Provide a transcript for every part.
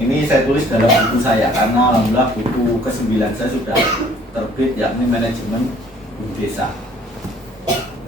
Ini saya tulis dalam buku saya karena alhamdulillah buku ke-9 saya sudah terbit, yakni manajemen BUMDESA.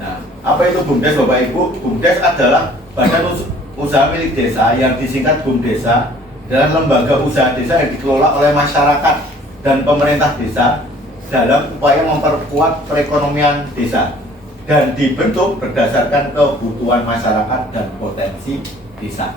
Nah, apa itu BUMDes Bapak Ibu? BUMDes adalah badan usaha milik desa yang disingkat BUMDESA, dan lembaga usaha desa yang dikelola oleh masyarakat dan pemerintah desa dalam upaya memperkuat perekonomian desa dan dibentuk berdasarkan kebutuhan masyarakat dan potensi desa.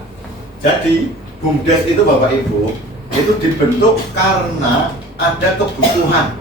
Jadi BUMDes itu Bapak Ibu itu dibentuk karena ada kebutuhan,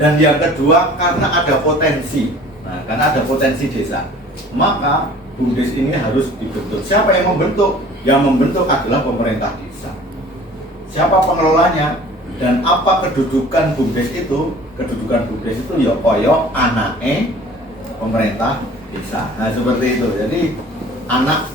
dan yang kedua karena ada potensi. Nah, karena ada potensi desa, maka BUMDes ini harus dibentuk. Siapa yang membentuk? Yang membentuk adalah pemerintah desa. Siapa pengelolanya dan apa kedudukan BUMDes itu? Kedudukan BUMDes itu ya koyo anake pemerintah desa. Nah, seperti itu. Jadi anak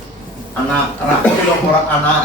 rakyat orang anak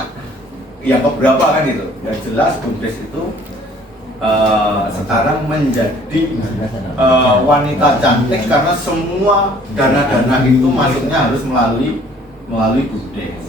yang keberapa kan itu. Yang jelas BUMDes itu sekarang menjadi wanita cantik karena semua dana-dana itu masuknya harus melalui BUMDes.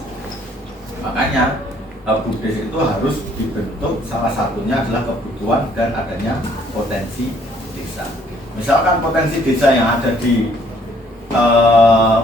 Makanya BUMDes itu harus dibentuk, salah satunya adalah kebutuhan dan adanya potensi desa. Misalkan potensi desa yang ada di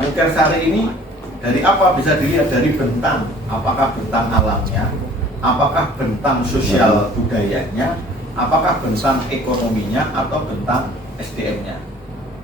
Mukirsari ini dari apa? Bisa dilihat dari bentang, apakah bentang alamnya, apakah bentang sosial budayanya, apakah bentang ekonominya, atau bentang SDM-nya.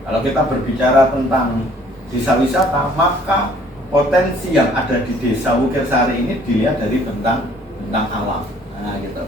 Kalau kita berbicara tentang desa wisata, maka potensi yang ada di desa Mukirsari ini dilihat dari bentang alam. Nah, gitu.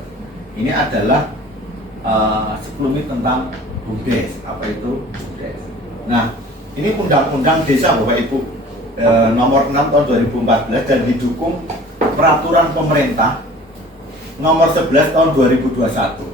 Ini adalah sekelumit tentang BUMDes. Apa itu BUMDes? Nah, ini undang-undang desa Bapak Ibu nomor 6 tahun 2014 dan didukung peraturan pemerintah nomor 11 tahun 2021.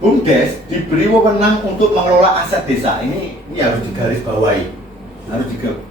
BUMDes diberi wewenang untuk mengelola aset desa. Ini harus digarisbawahi.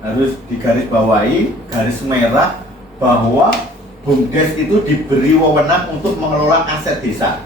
Harus digarisbawahi, garis merah, bahwa BUMDes itu diberi wewenang untuk mengelola aset desa.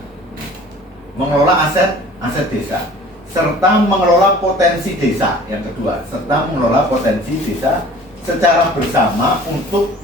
Mengelola aset desa serta mengelola potensi desa. Yang kedua, serta mengelola potensi desa secara bersama untuk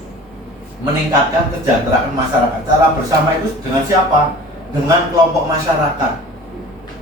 meningkatkan kesejahteraan masyarakat. Cara bersama itu dengan siapa? Dengan kelompok masyarakat,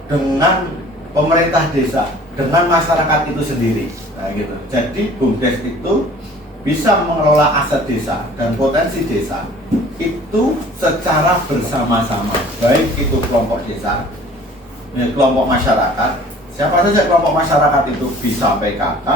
dengan pemerintah desa, dengan masyarakat itu sendiri. Nah, gitu. Jadi BUMDes itu bisa mengelola aset desa dan potensi desa itu secara bersama-sama, baik itu kelompok desa, kelompok masyarakat. Siapa saja kelompok masyarakat itu? Bisa PKK,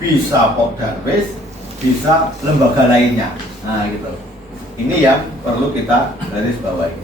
bisa Popdarwis, bisa lembaga lainnya. Nah, gitu. Ini yang perlu kita garis bawahi.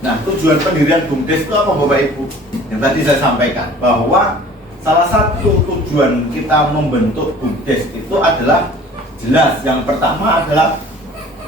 Nah, tujuan pendirian BUMDes itu apa Bapak Ibu? Yang tadi saya sampaikan bahwa salah satu tujuan kita membentuk BUMDes itu adalah jelas. Yang pertama adalah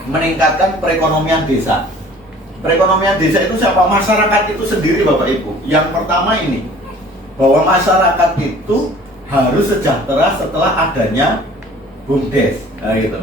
meningkatkan perekonomian desa. Perekonomian desa itu siapa? Masyarakat itu sendiri Bapak Ibu. Yang pertama ini, bahwa masyarakat itu harus sejahtera setelah adanya BUMDes. Nah, gitu.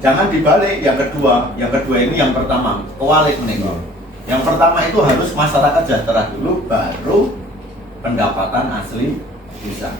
Jangan dibalik. Yang kedua ini yang pertama, kewalik menikah. Yang pertama itu harus masyarakat sejahtera dulu, baru pendapatan asli desa.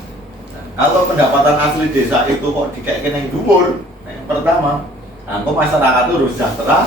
Nah, kalau pendapatan asli desa itu kok dikaitkan yang dhuwur, nah, yang pertama, kok masyarakat itu harus sejahtera,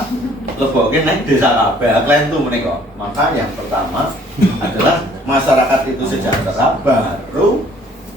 lebokin naik desa kabeh, kalian tuh menikah. Maka yang pertama adalah masyarakat itu sejahtera, baru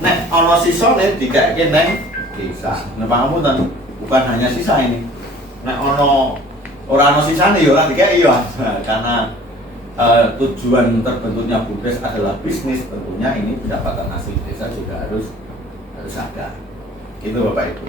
nek ono sisone dikaitkan nang desa. Nah, pangapunten, bukan hanya sisa ini. Nek ono ora ono sisane ya ora dikai ya. Karena tujuan terbentuknya BUMDes adalah bisnis, tentunya ini pendapatan asli desa juga harus ada. Itu Bapak Ibu.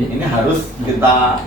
Ini harus kita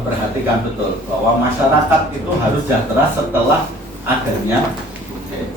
perhatikan betul bahwa masyarakat itu harus sejahtera setelah adanya BUMDes.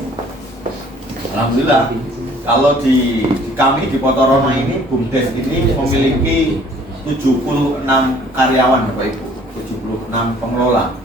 Alhamdulillah, kalau di kami di Potorono ini BUMDes ini memiliki 76 karyawan Bapak Ibu, 76 pengelola.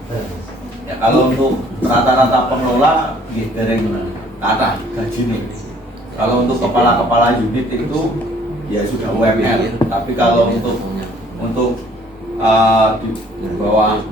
Ya, kalau untuk rata-rata pengelola dari kata gaji nih. Kalau untuk kepala-kepala unit itu ya sudah UMR. Tapi kalau untuk di bawah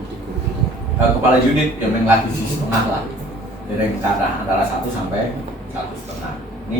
kepala unit ya memang lagi setengah lah. Dari kata antara 1 sampai 1,5.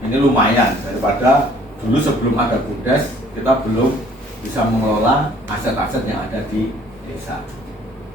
Ini lumayan daripada dulu sebelum ada BUMDes kita belum bisa mengelola aset-aset yang ada di desa.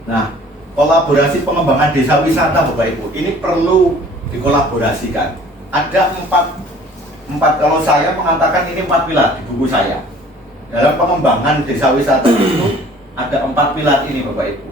Nah, kolaborasi pengembangan desa wisata Bapak Ibu ini perlu dikolaborasikan. Ada empat kalau saya mengatakan ini 4 pilar di buku saya. Dalam pengembangan desa wisata itu ada 4 pilar ini Bapak Ibu.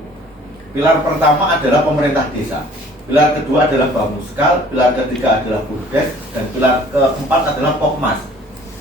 Pilar pertama adalah pemerintah desa. Pilar kedua adalah Bamuskal, pilar ketiga adalah Bumdes, dan pilar keempat adalah Pokmas.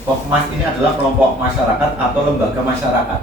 Pokmas ini adalah kelompok masyarakat atau lembaga masyarakat.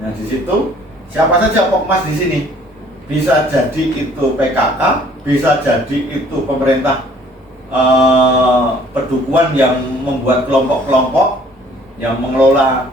Nah, di situ siapa saja Pokmas di sini? Bisa jadi itu PKK, bisa jadi itu pemerintah perdukuhan yang membuat kelompok-kelompok yang mengelola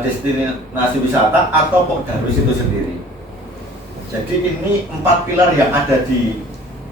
destinasi wisata atau Pokdarwis itu sendiri. Jadi ini 4 pilar yang ada di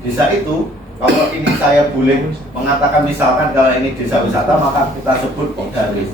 desa itu. Kalau ini saya boleh mengatakan misalkan kalau ini desa wisata maka kita sebut Pokdarwis.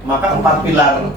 Maka 4 pilar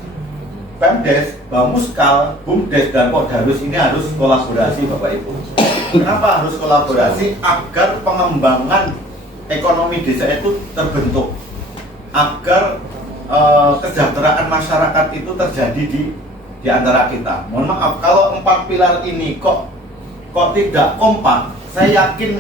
Pemdes, Bamuskal, Bumdes, dan Pokdarwis ini harus kolaborasi Bapak Ibu. Kenapa harus kolaborasi? Agar pengembangan ekonomi desa itu terbentuk, agar kesejahteraan masyarakat itu terjadi di antara kita. Mohon maaf kalau 4 pilar ini kok tidak kompak, saya yakin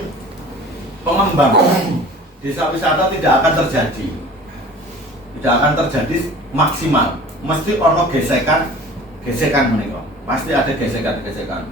pengembangan desa wisata tidak akan terjadi maksimal. Mesti ono gesekan menika. Pasti ada gesekan.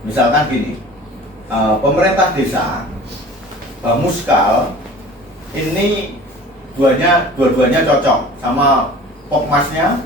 Misalkan gini, pemerintah desa Bamuskal ini dua-duanya cocok, sama Pokmasnya,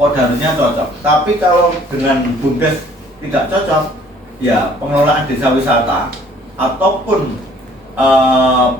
Pokdarwisnya cocok. Tapi kalau dengan Bumdes tidak cocok, ya pengelolaan desa wisata ataupun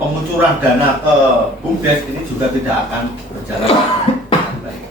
pengucuran dana ke Bumdes ini juga tidak akan berjalan dengan baik.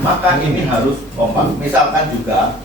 Maka ini harus kompak. Misalkan juga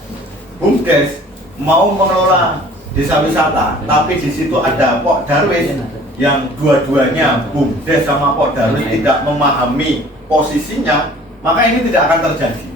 Bumdes mau mengelola desa wisata, tapi di situ ada Pokdarwis yang dua-duanya Bumdes sama Pokdarwis tidak memahami posisinya, maka ini tidak akan terjadi.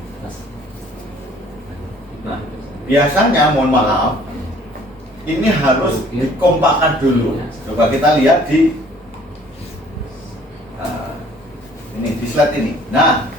Nah, biasanya mohon maaf, ini harus dikompakkan dulu. Coba kita lihat di slide ini. Nah,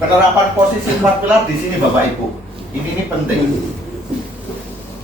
penerapan posisi 4 pilar di sini Bapak Ibu. Ini penting.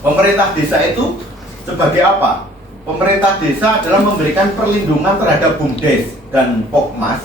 Pemerintah desa itu sebagai apa? Pemerintah desa adalah memberikan perlindungan terhadap Bumdes dan Pokmas,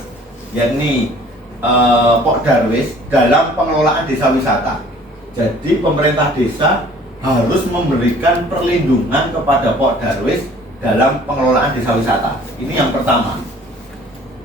yakni Pokdarwis dalam pengelolaan desa wisata. Jadi pemerintah desa harus memberikan perlindungan kepada Pokdarwis dalam pengelolaan desa wisata. Ini yang pertama.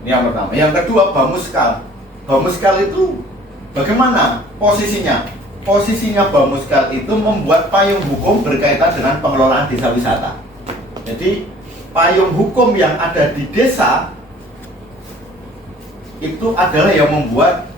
Yang kedua Bamuskal. Bamuskal itu bagaimana posisinya? Posisinya Bamuskal itu membuat payung hukum berkaitan dengan pengelolaan desa wisata. Jadi payung hukum yang ada di desa itu adalah yang membuat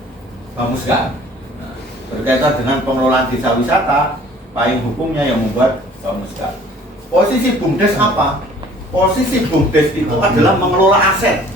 Bamuskal. Nah, berkaitan dengan pengelolaan desa wisata, payung hukumnya yang membuat Bamuskal. Posisi Bumdes apa? Posisi Bumdes itu adalah mengelola aset.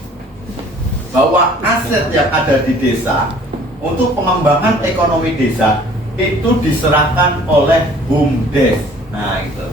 Bahwa aset yang ada di desa untuk pengembangan ekonomi desa itu diserahkan oleh Bumdes. Nah, itu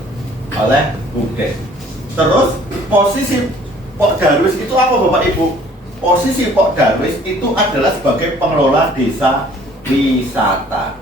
oleh Bumdes. Terus posisi Pokdarwis itu apa Bapak Ibu? Posisi Pokdarwis itu adalah sebagai pengelola desa wisata.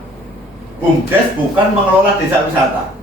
Bumdes bukan mengelola desa wisata.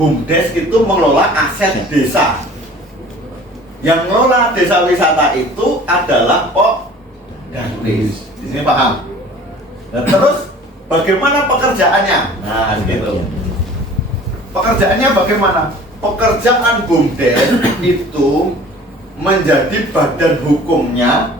Bumdes itu mengelola aset desa. Yang mengelola desa wisata itu adalah Pokdarwis. Di sini paham? Nah, terus bagaimana pekerjaannya? Nah, gitu. Pekerjaannya bagaimana? Pekerjaan Bumdes itu menjadi badan hukumnya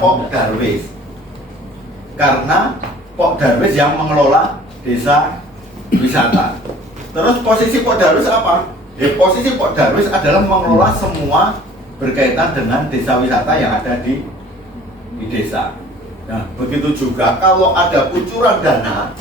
Pokdarwis. Karena Pokdarwis yang mengelola desa wisata. Terus posisi Pokdarwis apa? Posisi Pokdarwis adalah mengelola semua berkaitan dengan desa wisata yang ada di desa. Nah, begitu juga kalau ada kucuran dana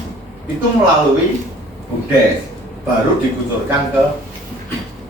itu melalui Bumdes, baru dikucurkan ke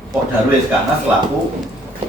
Pokdarwis karena selaku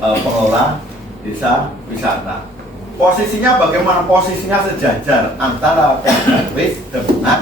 pengelola desa wisata. Posisinya bagaimana? Posisinya sejajar antara Pokdarwis dengan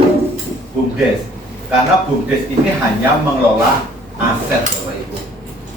Bumdes. Karena Bumdes ini hanya mengelola aset, Bapak Ibu.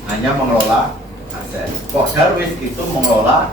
Hanya mengelola aset. Pokdarwis itu mengelola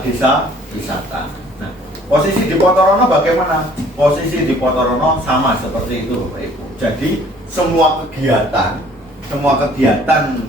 desa wisata. Nah, posisi di Ponorogo bagaimana? posisi di Potorono sama seperti itu Bapak Ibu. Jadi semua kegiatan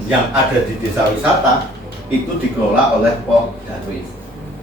yang ada di desa wisata itu dikelola oleh Pok Darwis.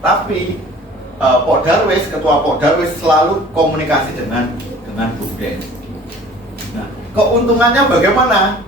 Tapi Pok Darwis, ketua Pok Darwis selalu komunikasi dengan BUMDes. Nah, keuntungannya bagaimana?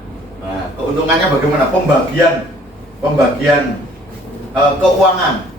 Pembagian keuangan.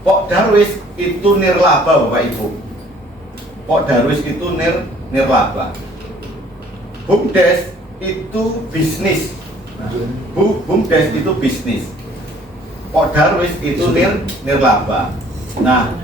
Pok Darwis itu nirlaba Bapak Ibu. Pok Darwis itu nirlaba. BUMDes itu bisnis. BUMDes itu bisnis. Pok Darwis itu nirlaba. Nah,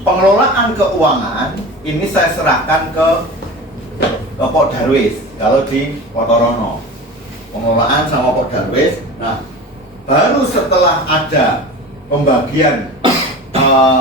pengelolaan keuangan ini saya serahkan ke Pok Darwis kalau di Potorono. Pengelolaan sama Pok Darwis. Nah, baru setelah ada pembagian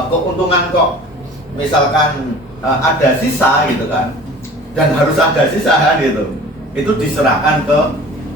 keuntungan kok, misalkan ada sisa gitu kan, dan harus ada sisa kan gitu, itu diserahkan ke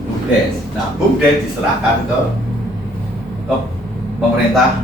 BUMDes. Nah, BUMDes diserahkan ke pemerintah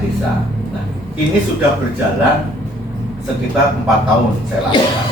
desa. Nah, ini sudah berjalan sekitar 4 tahun saya lakukan.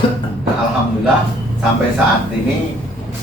Nah, alhamdulillah sampai saat ini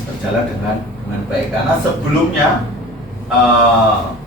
berjalan dengan baik, karena sebelumnya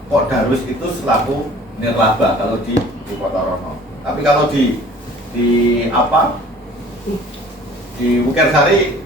Pok Darwis itu selaku nirlaba kalau di Potorono. Tapi kalau di Wukirsari,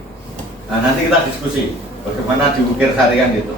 nah nanti kita diskusi bagaimana di Wukirsari kan gitu.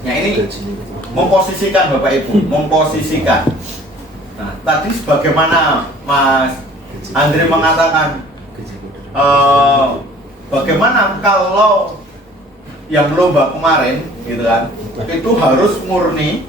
Nah, ini memposisikan Bapak Ibu, memposisikan. Nah, tadi sebagaimana Mas Andre mengatakan, bagaimana kalau yang lomba kemarin gitu kan, itu harus murni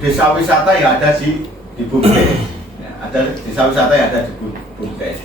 desa wisata yang ada di BUMDes. Ya, ada desa wisata yang ada di BUMDes.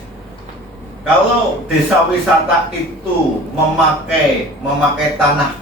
Kalau desa wisata itu memakai tanah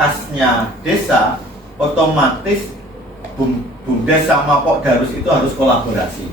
kasnya desa, otomatis BUMDes sama Pok Darwis itu harus kolaborasi.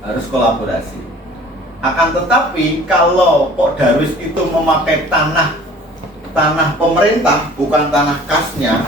Harus kolaborasi. Akan tetapi kalau Pok Darwis itu memakai tanah pemerintah, bukan tanah kasnya,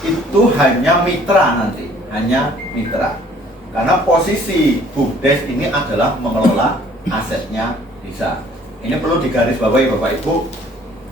itu hanya mitra nanti, hanya mitra. Karena posisi BUMDes ini adalah mengelola asetnya desa. Ini perlu digarisbawahi Bapak Ibu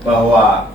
bahwa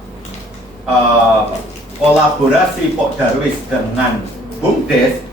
kolaborasi Pok Darwis dengan BUMDes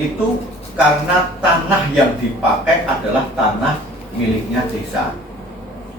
itu karena tanah yang dipakai adalah tanah miliknya desa.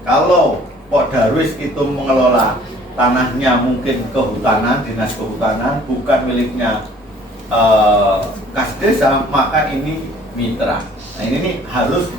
Kalau Pok Darwis itu mengelola tanahnya mungkin kehutanan, dinas kehutanan, bukan miliknya kas desa, maka ini mitra. Nah, ini harus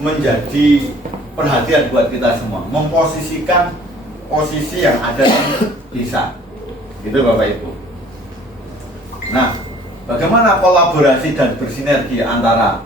menjadi perhatian buat kita semua, memposisikan posisi yang ada di desa. Gitu Bapak Ibu. Nah, bagaimana kolaborasi dan bersinergi antara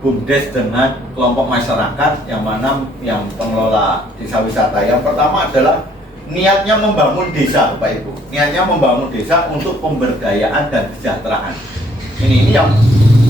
BUMDes dengan kelompok masyarakat yang pengelola desa wisata? Yang pertama adalah niatnya membangun desa Bapak Ibu. Niatnya membangun desa untuk pemberdayaan dan kesejahteraan. Ini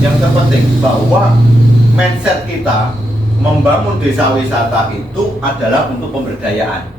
yang terpenting, bahwa mindset kita membangun desa wisata itu adalah untuk pemberdayaan.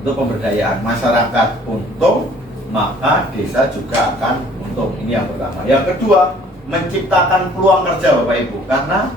Untuk pemberdayaan masyarakat untung, maka desa juga akan untung. Ini yang pertama. Yang kedua, menciptakan peluang kerja Bapak Ibu, karena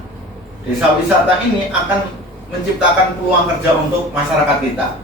desa wisata ini akan menciptakan peluang kerja untuk masyarakat kita.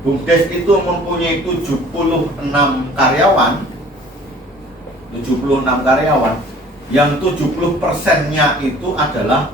BUMDes itu mempunyai 76 karyawan, yang 70%-nya itu adalah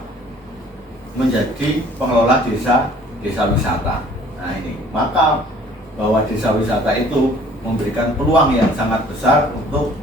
menjadi pengelola desa wisata. Nah, ini maka bahwa desa wisata itu memberikan peluang yang sangat besar untuk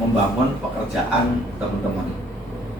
membangun pekerjaan teman-teman.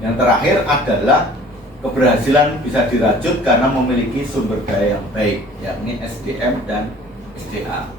Yang terakhir adalah keberhasilan bisa dirajut karena memiliki sumber daya yang baik, yakni SDM dan SDA.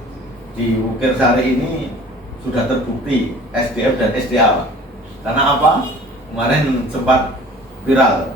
Di Wukirsari ini sudah terbukti SDM dan SDA, Pak. Karena apa? Kemarin sempat viral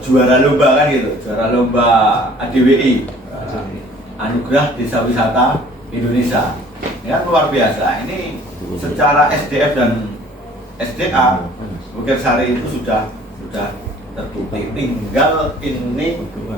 juara lomba kan gitu, juara lomba ADWI, Anugerah Desa Wisata Indonesia. Ya, luar biasa. Ini secara SDM dan SDA Wukirsari itu sudah terbukti. Tinggal ini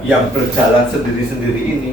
yang berjalan sendiri-sendiri ini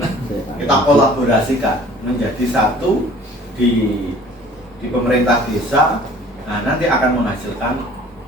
kita kolaborasikan menjadi satu di pemerintah desa. Nah, nanti akan menghasilkan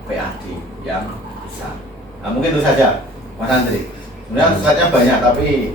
PAD yang besar. Nah, mungkin itu saja Mas Andri. Sebenarnya slide-nya banyak tapi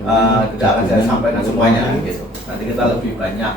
tidak akan saya sampaikan semuanya gitu. Nanti kita lebih banyak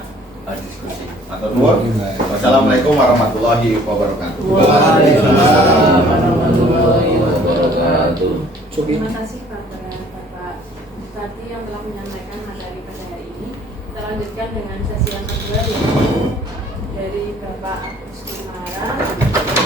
diskusi. Wassalamualaikum warahmatullahi wabarakatuh. Waalaikumsalam warahmatullahi wabarakatuh. Terima kasih kepada Bapak Bupati yang telah menyampaikan materi pada hari ini. Kita lanjutkan dengan sesi yang kedua yaitu dari Bapak Agus Kumara,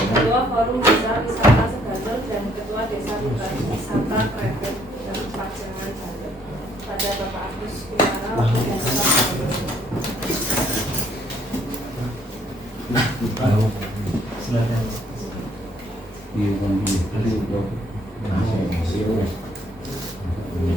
Ketua Forum Desa Wisata Sebantul dan Ketua Desa Wisata Krebet dan Pajangan Bantul. Pada Bapak Agus Kumara, waktu dan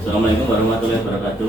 Assalamualaikum warahmatullahi wabarakatuh.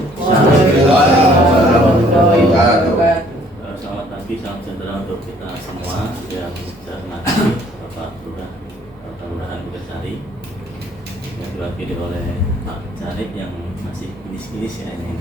Selamat pagi, salam sejahtera untuk kita semua yang saya hormati Bapak Lurah Kelurahan Bugasari yang diwakili oleh Pak Carik yang masih kinis-kinis ya ini.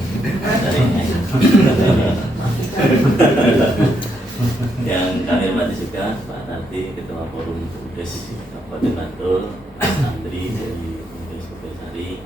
Yang kami hormati juga Pak Tati, Ketua Forum Bumdes Kabupaten Bantul, Mas Andri dari Bumdes Bugasari,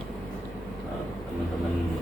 teman-teman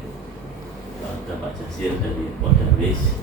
Bapak Jasir dari Poldarwis,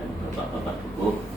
dan Bapak-Bapak Dukuk,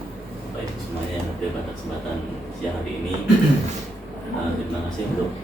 baik semuanya yang hadir pada kesempatan siang hari ini. Terima kasih untuk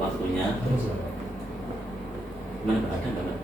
waktunya. Mana Pak, ada nggak Pak?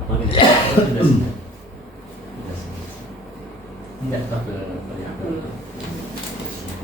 Apa ini?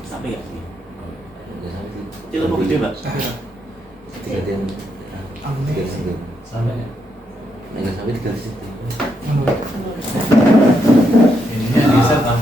Sampai nggak sini? Coba mau gede Pak? Sampai ya? Enggak sampai 3 situ. Ini yang riset Pak.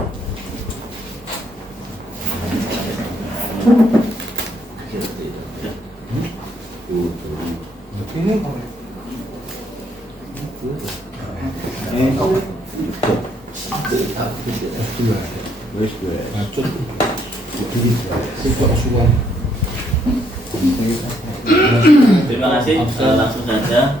Terima kasih. Langsung saja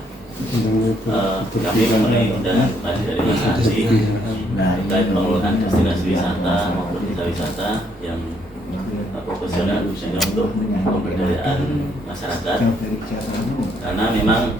kami memenuhi undangan dari Mas Andri terkait pengelolaan destinasi wisata maupun desa wisata yang profesional khususnya untuk pemberdayaan masyarakat, karena memang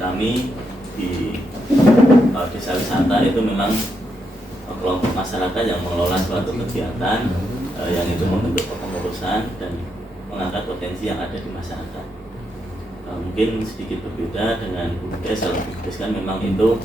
kami di desa wisata itu memang kelompok masyarakat yang mengelola suatu kegiatan yang itu membentuk kepengurusan dan mengangkat potensi yang ada di masyarakat. Mungkin sedikit berbeda dengan Bumdes. Kalau Bumdes kan memang itu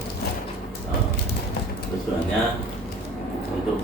tujuannya untuk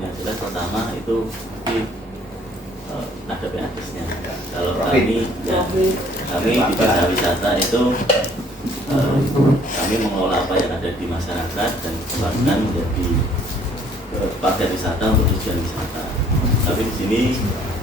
yang jelas pertama itu ada PADES-nya. Kalau kami di desa wisata itu kami mengelola apa yang ada di masyarakat dan bahkan menjadi paket wisata untuk tujuan wisata. Tapi di sini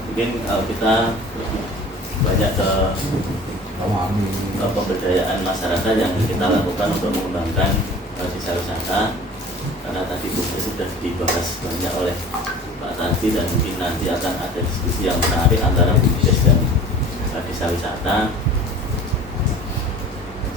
mungkin kita lebih banyak ke pemberdayaan masyarakat yang kita lakukan untuk mengembangkan desa wisata, karena tadi sudah dibahas banyak oleh Pak Tati dan mungkin nanti akan ada diskusi yang menarik antara Bumdes dan desa wisata.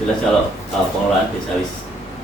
Jelas kalau pengelolaan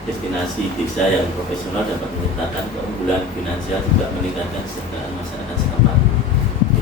destinasi desa yang profesional dapat menciptakan keunggulan finansial juga meningkatkan kesejahteraan masyarakat setempat.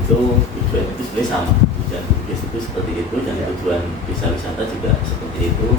Itu tujuan itu sebenarnya sama, tujuan Bumdes itu seperti itu dan tujuan desa wisata juga seperti itu.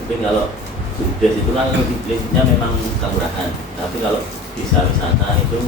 Mungkin kalau Bumdes itu kan lingkupnya memang kelurahan, tapi kalau desa wisata itu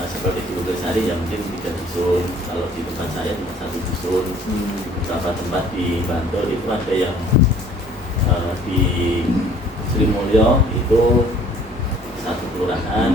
seperti di Bugasari ya mungkin 3 dusun. Kalau di tempat saya cuma 1 dusun. Beberapa tempat di Bantul itu ada yang di Sri Mulyo itu 1 kelurahan.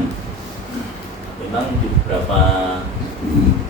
Memang di beberapa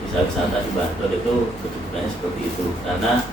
desa wisata di Bantul itu kedudukannya seperti itu, karena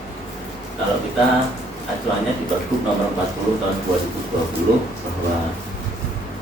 kalau kita acuannya di Pergub nomor 40 tahun 2020 bahwa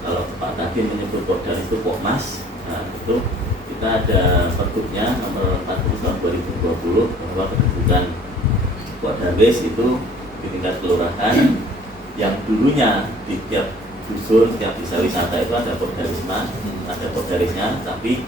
kalau Pak Tadi menyebut Pokdar itu Pokmas, nah itu kita ada Pergubnya nomor 40 tahun 2020 bahwa kedudukan Pokdarwis itu di tingkat kelurahan yang dulunya di tiap dusun, setiap desa wisata itu ada Pordarisma, ada Pordarisnya, tapi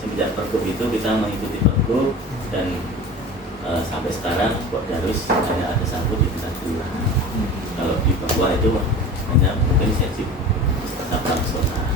semenjak Pergub itu kita mengikuti Pergub dan sampai sekarang Pordaris hanya ada satu di tingkat kelurahan. Kalau di bawah itu hanya mungkin seksi wisata pesona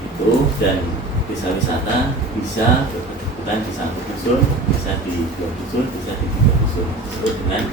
itu, dan desa wisata bisa berkedudukan di satu dusun, bisa di 2 dusun, bisa di 3 dusun sesuai dengan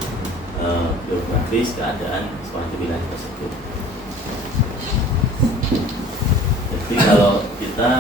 geografis keadaan suatu wilayah tersebut. Jadi kalau kita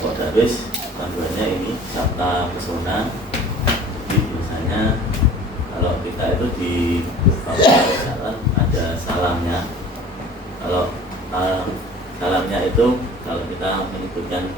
Pordaris panduannya ini Sabta Pesona. Jadi biasanya kalau kita itu di jalan ada salamnya. Kalau salamnya itu kalau kita menyebutkan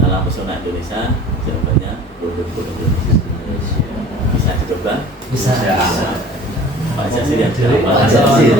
salam pesona Indonesia, jawabannya Borobudur Indonesia. Bisa dicoba? Bisa. Pak Jasir yang jawab. Pak Jasir.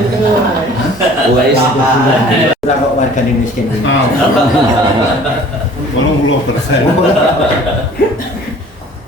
Wes Kita kok warga miskin ini. 80%.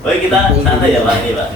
Oke, kita santai ya Pak ini Pak.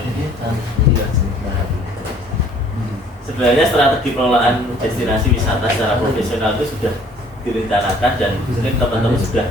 Sebenarnya strategi pengelolaan destinasi wisata secara profesional itu sudah direncanakan dan mungkin teman-teman sudah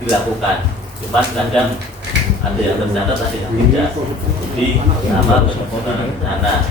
dilakukan. Cuma kadang ada yang tercatat, ada yang tidak. Jadi pertama penyusunan rencana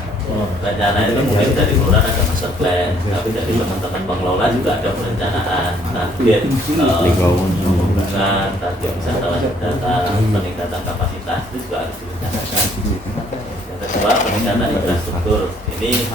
itu mungkin dari kelurahan ada master plan, tapi dari teman-teman pengelola juga ada perencanaan, target pengembangan, target wisatawan data, peningkatan kapasitas itu juga harus direncanakan. Yang kedua peningkatan infrastruktur. Ini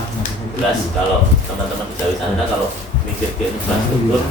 jelas kalau teman-teman bisa wisata kalau mikir ke infrastruktur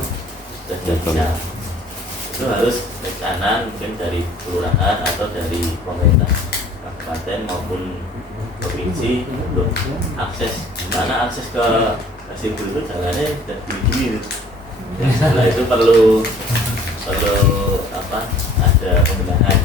sudah bisa. Itu harus rencana mungkin dari kelurahan atau dari pemerintah kabupaten maupun provinsi untuk akses, karena akses ke Kasibul itu jalannya sudah gini-gini. Setelah itu perlu ada pembenahan.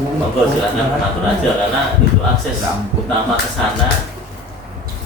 Monggo silakan atur aja, karena itu akses utama ke sana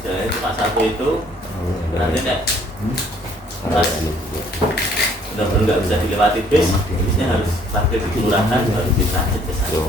jalan cuma satu itu, nanti kayak benar-benar nggak bisa dilewati bis, bisnya harus parkir di kelurahan, harus ditransit ke sana.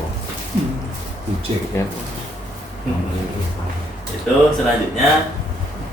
Itu selanjutnya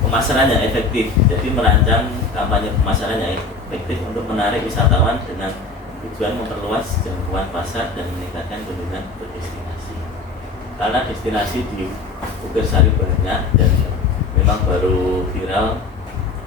pemasaran yang efektif. Jadi merancang kampanye pemasaran yang efektif untuk menarik wisatawan dengan tujuan memperluas jangkauan pasar dan meningkatkan kunjungan ke destinasi. Karena destinasi di Bukit Sari banyak dan memang baru viral,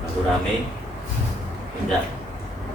baru rame, banyak.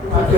Itu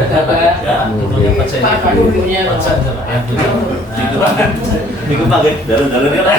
pakai dalu-dalunya lah.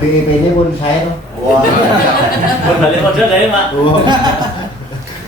PIP-nya pun saya loh. Wah. Berbalik modal kayaknya Mak.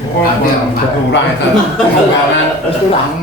Ada yang kurang itu. Karena Terus kurang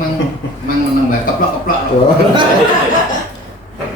menambah keplok-keplok.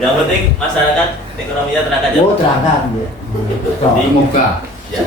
Yang penting masyarakat ekonominya terangkat. Oh, terangkat ya. Gitu. Jadi Semoga. ya.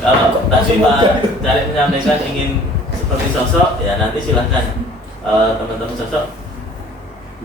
Kalau tadi Pak Cari menyampaikan ingin seperti sosok, ya nanti silahkan teman-teman sosok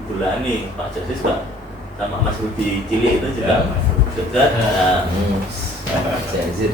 bulani Pak Jasir juga sama Mas Budi Cili itu juga dekat.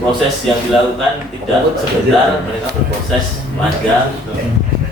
Proses yang dilakukan tidak sebentar, mereka berproses panjang,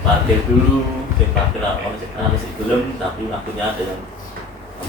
parkir dulu, parkir masih belum, tapi waktunya ada yang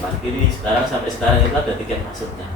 parkir ini sampai sekarang itu ada tiket masuknya,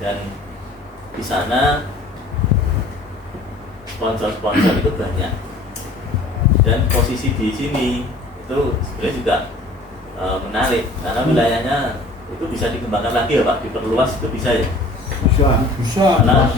dan di sana sponsor-sponsor itu banyak, dan posisi di sini itu sebenarnya juga menarik karena wilayahnya itu bisa dikembangkan lagi ya Pak, diperluas itu bisa ya. Bisa. Karena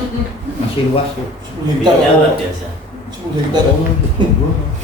Masih luas tuh. view-nya luar biasa.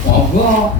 Monggo.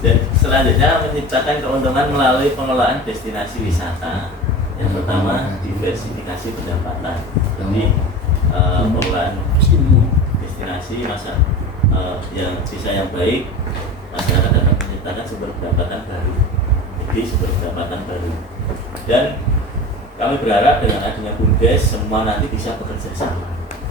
Dan selanjutnya menciptakan keuntungan melalui pengelolaan destinasi wisata. Yang pertama diversifikasi pendapatan. Jadi pengelolaan destinasi yang bisa yang baik, masyarakat akan menciptakan sumber pendapatan baru. Jadi sumber pendapatan baru. Dan kami berharap dengan adanya BUMDes semua nanti bisa bekerja sama.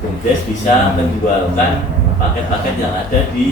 BUMDes bisa menjualkan paket-paket yang ada di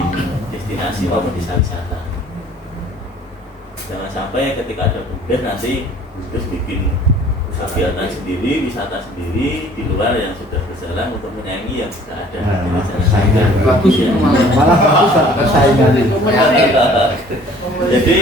destinasi maupun desa wisata. Jangan sampai ketika ada BUMDes nanti terus bikin kegiatan sendiri, wisata sendiri di luar yang sudah berjalan untuk menyaingi yang sudah ada. Nah, Jadi, persaingan. Bagus ya. Malah bagus Pak, persaingan. Jadi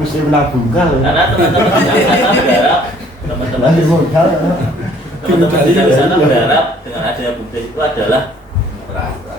Mesti menang bungkal. karena teman-teman di sana berharap teman-teman Lagi bungkal. teman-teman di sana berharap dengan adanya BUMDes itu adalah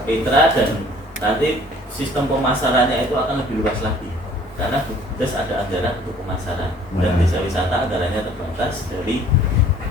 mitra dan nanti sistem pemasarannya itu akan lebih luas lagi karena BUMDes ada anggaran untuk pemasaran dan desa wisata anggarannya terbatas dari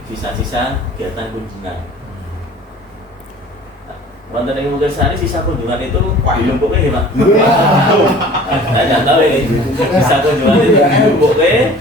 sisa-sisa kegiatan kunjungan. Wonten ing Mugirsari sisa kunjungan itu dilumpukke nggih, Pak? Saya nggak tahu ini. Sisa kunjungan itu dilumpukke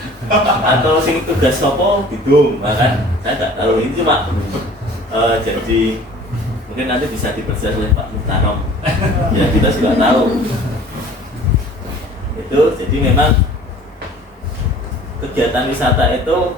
atau sing tugas sapa didum, kan? Saya nggak tahu ini cuma jadi mungkin nanti bisa diperjelas oleh Pak Muhtarom. Ya kita juga tahu. Itu jadi memang kegiatan wisata itu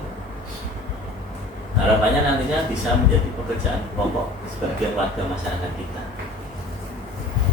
harapannya nantinya bisa menjadi pekerjaan pokok sebagian warga masyarakat kita,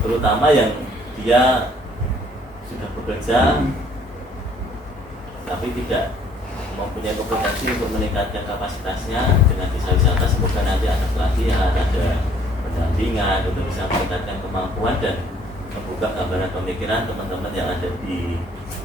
terutama yang dia sudah bekerja tapi tidak mempunyai kompetensi untuk meningkatkan kapasitasnya dengan desa wisata. Semoga nanti ada pelatihan, ada pendampingan untuk bisa meningkatkan kemampuan dan membuka gambaran pemikiran teman-teman yang ada di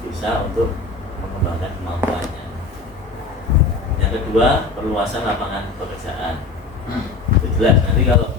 desa untuk mengembangkan kemampuannya. Yang kedua, perluasan lapangan pekerjaan. Itu jelas, nanti kalau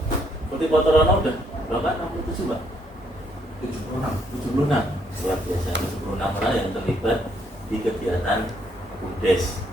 Putih Potorono udah berapa? 67 Pak? 76 luar biasa, 76 orang yang terlibat di kegiatan BUMDes.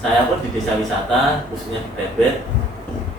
Saya pun di desa wisata, khususnya di Tebet,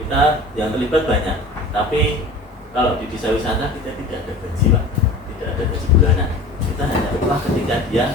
kita yang terlibat banyak. Tapi kalau di desa wisata kita tidak ada gaji Pak, tidak ada gaji bulanan. Kita hanya upah ketika dia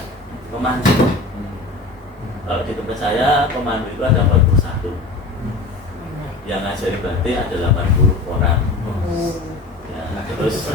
memandu. Kalau di tempat saya, pemandu itu ada 41. Yang ngajari batik ada 80 orang. Ya, terus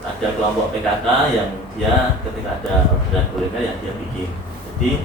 ada kelompok PKK yang dia ketika ada orderan kuliner yang dia bikin. Jadi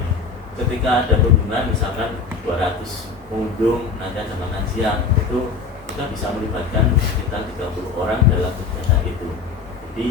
ketika ada kunjungan misalkan 200 pengunjung, nanti ada makan siang, itu kita bisa melibatkan sekitar 30 orang dalam kegiatan itu. Jadi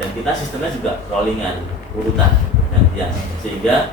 dan kita sistemnya juga rollingan, urutan gantian, sehingga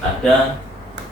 ada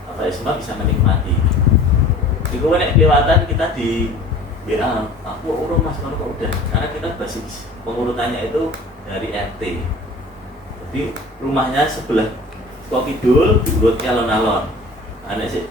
apa ya, semua bisa menikmati. Itu nek kelewatan kita di WA, aku urut Mas kalau udah, karena kita basis pengurutannya itu dari RT. Jadi rumahnya sebelah kok kidul diurut alon-alon. Ana sih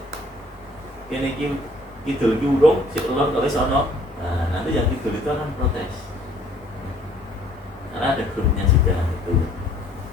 kene iki kidul ki urung, sik lor kok wis ana. Nah, nanti yang kidul itu akan protes. Karena ada grupnya juga itu.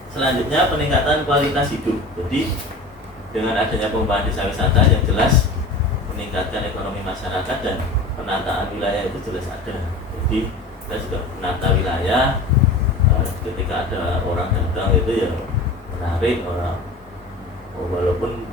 Selanjutnya peningkatan kualitas hidup. Jadi dengan adanya pengembangan desa wisata yang jelas meningkatkan ekonomi masyarakat dan penataan wilayah itu jelas ada. Jadi kita juga menata wilayah ketika ada orang datang itu ya menarik orang. Walaupun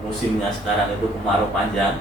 musimnya sekarang itu kemarau panjang,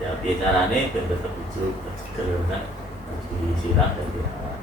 ya bicaranya dan tetap hijau, segar kan, harus disiram dan dirawat.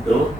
Itu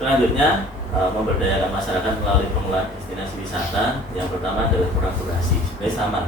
selanjutnya memberdayakan masyarakat melalui pengelolaan destinasi wisata. Yang pertama adalah kolaborasi. Sebenarnya sama,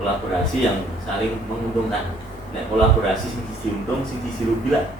kolaborasi yang saling menguntungkan. Nek kolaborasi sing sisi untung, sing sisi rugi lah.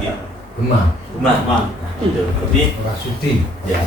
Gitu. Gemah. Nah, gitu. Jadi Rasuti. ya.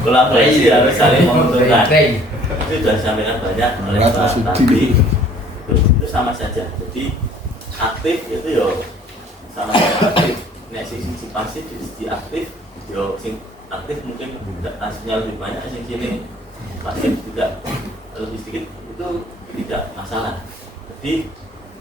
Kolaborasi harus saling menguntungkan. Itu sudah disampaikan banyak oleh Pak Tadi. Itu sama saja. Jadi aktif itu ya sama saja aktif. Nek sisi pasif di aktif, yo sing aktif mungkin hasilnya lebih banyak, sing sini pasif juga lebih sedikit, itu tidak masalah. Jadi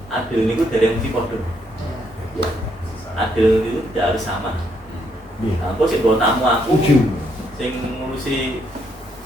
adil itu dari yang mesti podo. Adil itu tidak harus sama. Aku sih bawa tamu aku, sing ngurusi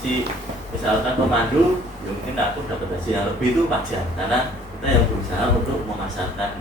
si misalkan pemandu, ya mungkin aku dapat hasil yang lebih itu wajar, karena kita yang berusaha untuk memasarkan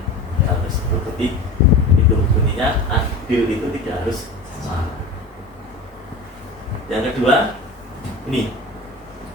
hal tersebut. Jadi itu bunyinya adil itu tidak harus sama. Yang kedua, ini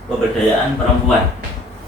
pemberdayaan perempuan.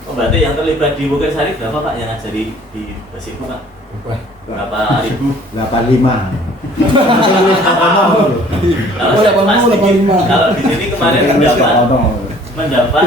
Berarti yang terlibat di Mugirsari berapa Pak yang ngajari di Basiku Pak? Berapa ribu? 85. Kalau di sini kemarin mendapat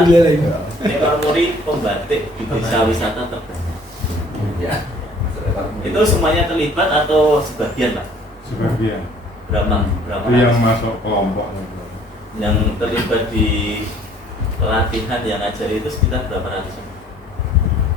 ekor muri pembatik di desa wisata terbanyak. Ya. Itu semuanya terlibat atau sebagian Pak? Sebagian. berapa Itu yang masuk kelompok. yang terlibat di pelatihan yang ngajari itu sekitar berapa ratus?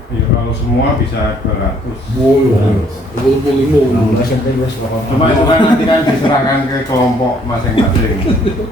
Ya, kalau semua bisa 200. Cuma itu kan nanti kan diserahkan ke kelompok masing-masing.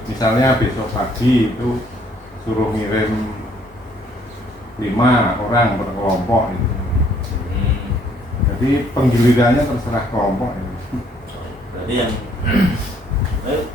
Misalnya besok pagi itu suruh ngirim 5 orang per kelompok itu. Jadi penggilirannya terserah kelompok itu. Berarti yang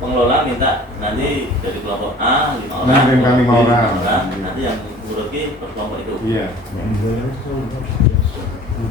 pengelola minta nanti dari kelompok A 5 orang, Mengirimkan 5 orang. nanti yang ngurusi per kelompok itu. Iya.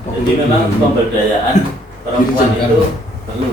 Jadi memang pemberdayaan perempuan itu perlu.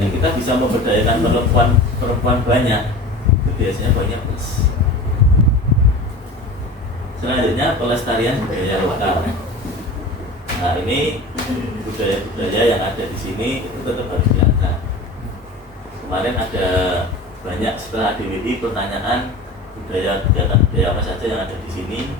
Ya, kita bisa memberdayakan perempuan banyak, itu biasanya banyak plus. Selanjutnya pelestarian budaya lokal. Nah ini budaya-budaya yang ada di sini itu tetap harus dijaga. Kemarin ada banyak setelah DWI pertanyaan budaya apa saja yang ada di sini.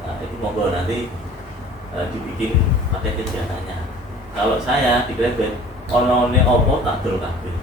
Nah itu monggo nanti dibikin pakai kegiatannya. Kalau saya di Krebet, onone opo tak dol kabeh.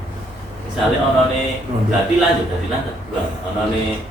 Misalnya onone dadilan ya dadilan tak buang. Onone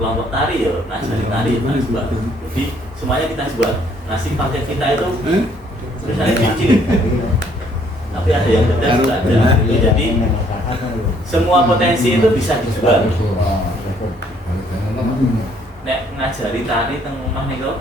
kelompok tari ya ngajari tari ya buang. Jadi semuanya kita jual. Ngasih paket kita itu biasanya kecil. Tapi ada yang detail juga ada. Jadi semua potensi itu bisa dijual. Nek ngajari tari teng omah niku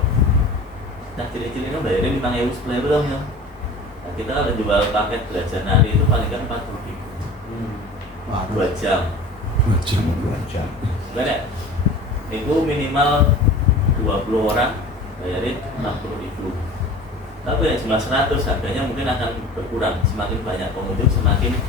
nah ciri-cirinya bayarin 5.000 10.000 dong ya. Nah, kita kalau jual paket belajar nari itu paling kan 40.000 2 jam. Sebenarnya itu minimal 20 orang bayarin 60.000. Tapi ya cuma 100 harganya mungkin akan berkurang. Semakin banyak pengunjung semakin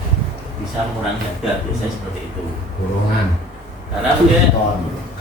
bisa mengurangi harga, biasanya seperti itu. Karena mungkin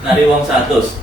nari wong 100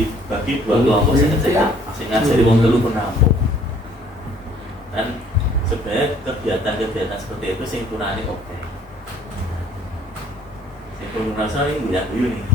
dibagi 2 kelompok saja. Sehingga jadi wong telu penampung. Dan sebenarnya kegiatan-kegiatan seperti itu sing tunani oke. Sing pun ngerasa ini guyu nih.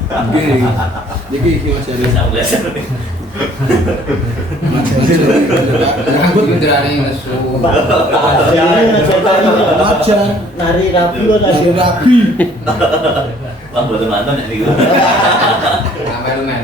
Iki Mas Ari. Bisa belajar nih. Rambut gendrane nesu. Wajar nari rapi kok nari rapi. Wah, boten mantan ya niku. Ramel-mel.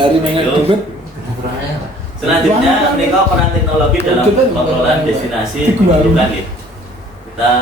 Dari mengen debet. Selanjutnya menikah peran teknologi dalam pengelolaan destinasi diperlukan ya. Kita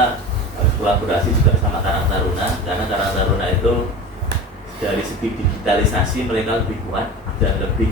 harus kolaborasi juga sama Karang Taruna karena Karang Taruna itu dari segi digitalisasi mereka lebih kuat dan lebih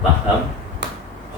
paham.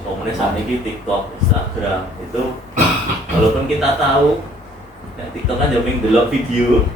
Komunis sama ini TikTok, Instagram itu walaupun kita tahu ya, TikTok kan jamin delok video.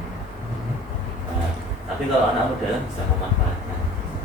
Nah, tapi kalau anak muda bisa memanfaatkan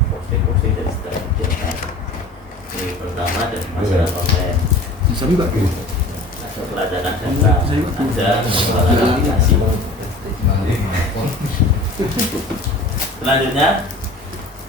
posting-posting dari segala kegiatan. Ini pertama dari masalah konten. Sami Pak. Ada pelajaran data, ada pengelolaan aplikasi. Selanjutnya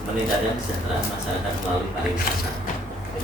meningkatkan kesejahteraan masyarakat melalui pariwisata.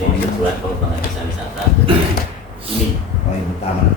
Ini kebutuhan pengembangan desa wisata ini paling utama.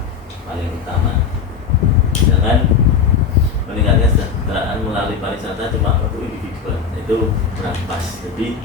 Jangan meningkatkan kesejahteraan melalui pariwisata cuma untuk individu, itu kurang pas. Jadi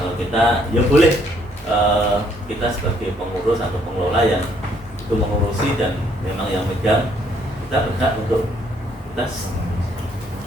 kalau kita ya boleh kita sebagai pengurus atau pengelola yang itu mengurusi dan memang yang megang, kita berhak untuk kita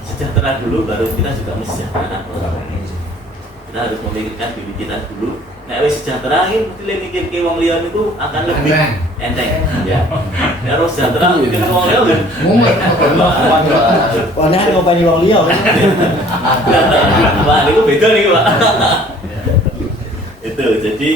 sejahtera dulu baru kita juga mensejahterakan orang. Kita harus memikirkan diri kita dulu. Nek wis sejahtera iki mesti mikir ke wong liya itu akan lebih enteng. Ya. Nek harus sejahtera mikir ke wong liya lho. Wah, nek ngopeni wong liya. Wah, niku beda niku, Pak. Itu jadi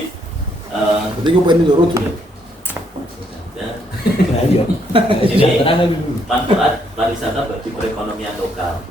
Berarti gue pengen nurut tuh. Ayo. ini manfaat pariwisata bagi perekonomian lokal.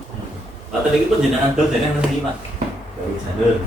Waktu ini pun jenengan dol jenengan ngerti Pak. Dari sadar.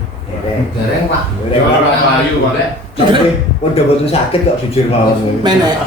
Dereng Pak. Ya orang Melayu Pak. Tapi udah boten sakit kok jujur mau. Menek.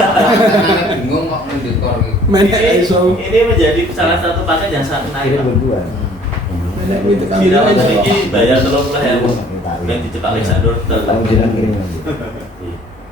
Bingung kok mendekor gitu. Ini menjadi salah satu paket yang sangat menarik. Kirim berdua. Kira ini bayar 30.000 yang di Jepang Alexander. Tahu jiran kirim.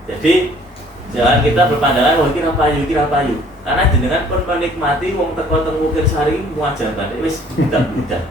Jadi jangan kita berpandangan wah kira payu. Karena jenengan pun menikmati wong teko teng Mukir Sari muajaban wis budak-budak.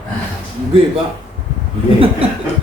Nggih, Pak.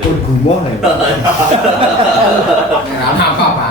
Pun gumoh ya. Ora apa, Pak.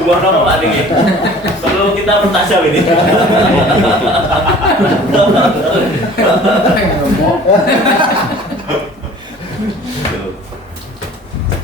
Gua apa Pak ini? Perlu kita bertajam ini.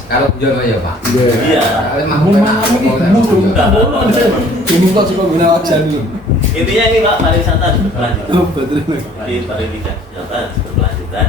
Kalau Jono ya Pak. Iya. Kalau mah Ini kok cuma guna wajan lu. Intinya ini Pak, pariwisata harus berkelanjutan. Oh, betul. Jadi pariwisata harus berkelanjutan.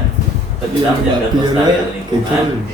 Kita menjaga kelestarian lingkungan.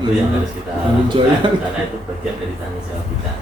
Itu yang harus kita lakukan karena itu bagian dari tanggung jawab kita.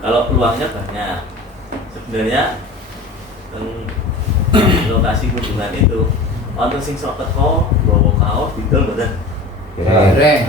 Kalau peluangnya banyak, sebenarnya lokasi kunjungan itu wonten sing sok teko bawa kaos didol mboten. Dereng.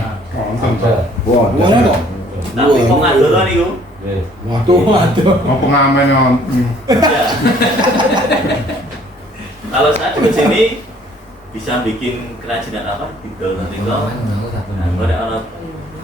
Boleh kok. Tapi kok ngadol niku? Waduh. Mau pengamen nonton. Ya. Kalau saya di sini bisa bikin kerajinan apa didol niku. Nah, ada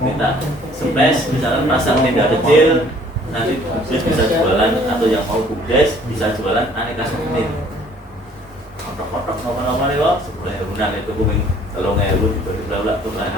kita space misalkan pasang tenda kecil, nanti bumdes bisa jualan atau yang mau bumdes bisa jualan aneka souvenir. Kotak-kotak nama-nama nih kok, 10.000 itu kuming 3.000 dibagi-bagi tuh kan.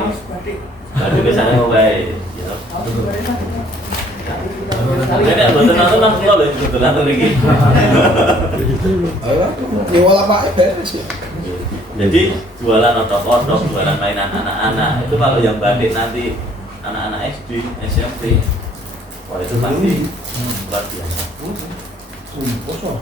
Jadi biasanya mau kayak gitu. Ini betul nonton langsung loh, betul nonton lagi. Nyewa Pak beres ya. Jadi jualan otok-otok, jualan mainan anak-anak itu kalau yang batik nanti anak-anak SD, SMP, wah itu pasti luar biasa.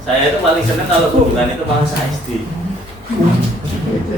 Saya itu paling senang kalau kunjungan itu malah SD.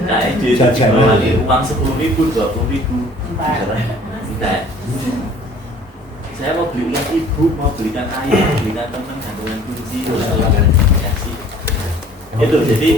SD itu dibawani uang 10.000, 20.000. Saya mau belikan ibu, mau belikan ayah, belikan teman, gantungan kunci, itu jadi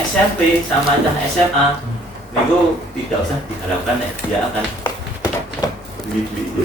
SMP sama SMA itu tidak usah diharapkan dia akan beli-beli itu.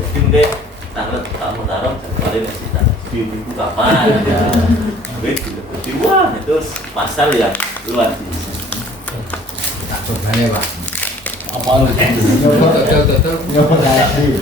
Jadi mungkin takut kamu taruh kemarin kita dibuku kapan ya, duit dilebih wah itu pasar yang luar biasa. Tak berbahaya Pak. Apa lu? Nyoba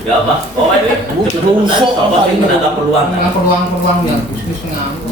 Gak apa, pokoknya ini Rusuk apa sih menangkap peluang kan? peluang yang bisnis nganu.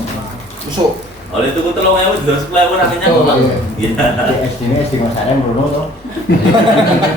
Rusuk. Oleh itu tolong ya, udah 10.000 nantinya kok. Iya. SD ini SD masanya merono tuh.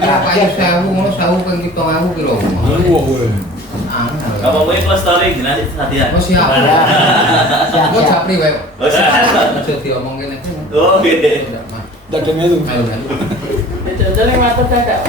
Kayak 1.000 ngono 1.000 kan 7.000 kilo. Wah, weh. Gak apa-apa itu story gimana sih hati-hati. Oh siap. Gua japri wae. Oh siap. Bisa diomongin aja. Oh gitu. Dagangnya tuh. Betul-betul yang ngatur kakak.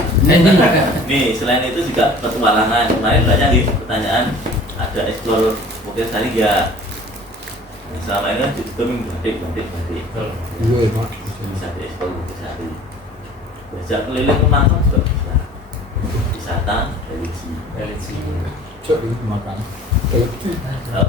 Nih selain itu juga petualangan. Kemarin banyak nih pertanyaan ada explore mungkin tadi ya. Selama ini kan ditutup batik. Iya, Pak. Bisa diekspor mungkin sehari. Belajar keliling pemantau juga bisa. Wisata, religi. Cok itu makan.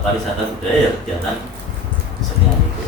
Pariwisata budaya ya kegiatan kesenian itu.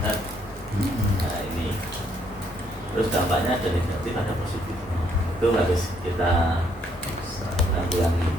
Nah ini. Terus dampaknya ada negatif, ada positif. Itu harus kita tanggulangi.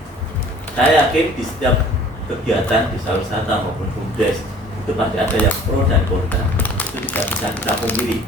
Saya yakin di setiap kegiatan desa wisata maupun bumdes itu pasti ada yang pro dan kontra. Itu tidak bisa kita pungkiri.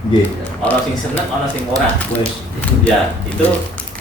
Orang sing seneng, orang sing ora. Ya itu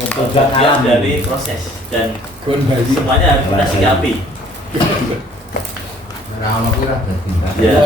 bagian dari proses dan semuanya harus kita sikapi. Ramah kuwi ra dadi. Ya,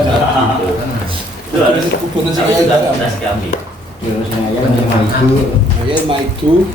itu harus kita sikapi. Saya maiku.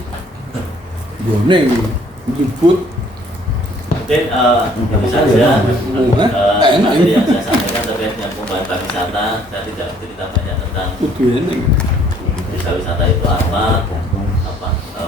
Bone jemput. Mungkin itu saja materi yang saya sampaikan terkait dengan pembangunan pariwisata. Saya tidak cerita banyak tentang desa wisata itu apa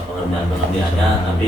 pengertian-pengertiannya, tapi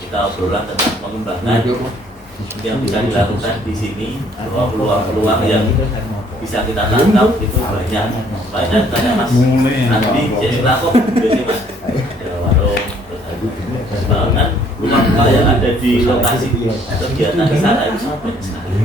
kita obrolan tentang pengembangan yang bisa dilakukan di sini, peluang-peluang yang bisa kita tangkap itu banyak. Tanya Mas nanti jadi laku jadi Mas ada warung terus bangunan rumah yang ada di lokasi kegiatan wisata itu sangat banyak sekali.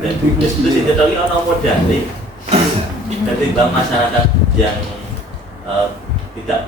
Dan itu sih kita lihat orang modal nih dari bang masyarakat yang tidak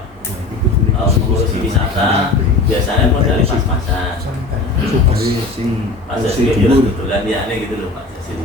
mengurusi wisata biasanya modalnya pas-pasan. Pas jadi kebetulan ya aneh gitu loh Pak Jasir.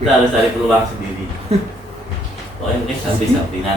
Kita harus cari peluang sendiri. Pokoknya mungkin samping-sampingan.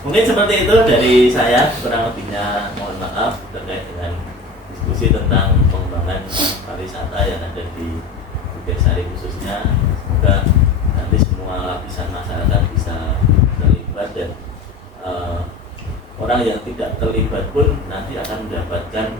Mungkin seperti itu dari saya, kurang lebihnya mohon maaf terkait dengan diskusi tentang pengembangan pariwisata yang ada di Budiasari khususnya. Semoga nanti semua lapisan masyarakat bisa terlibat dan tidak terlibat pun nanti akan mendapatkan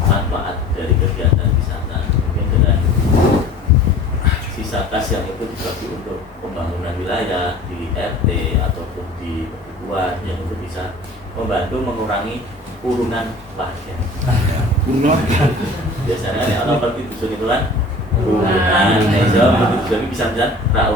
manfaat dari kegiatan wisata. Mungkin dengan sisa kas yang itu dibagi untuk pembangunan wilayah di RT ataupun di perbukuan yang itu bisa membantu mengurangi urunan warga. Biasanya kan kalau seperti dusun itu kan urunan, seperti dusun ini bisa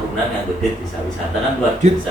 urunan yang gede desa wisata kan luar biasa.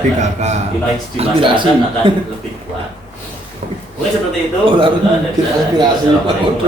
Image di masyarakat akan lebih kuat. Mungkin seperti itu. Inspirasi. Terima kasih pada Bapak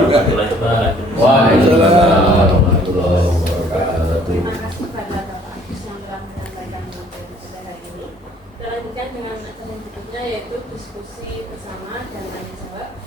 Agus yang telah menyampaikan materi pada hari ini. Kita lanjutkan dengan acara berikutnya yaitu diskusi bersama dan tanya jawab.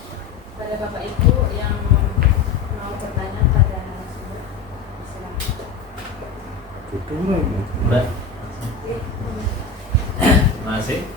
Pada Bapak Ibu yang mau bertanya pada narasumber, silakan. Terima kasih.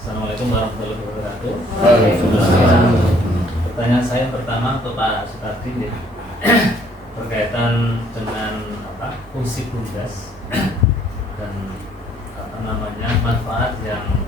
Assalamualaikum warahmatullahi wabarakatuh. Pertanyaan saya pertama untuk Pak Supardi berkaitan dengan fungsi BUMDes dan manfaat yang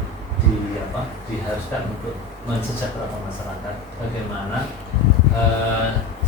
diharuskan untuk mensejahterakan masyarakat. Bagaimana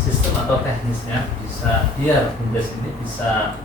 sistem atau teknisnya bisa biar BUMDes ini bisa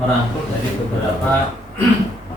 merangkul dari beberapa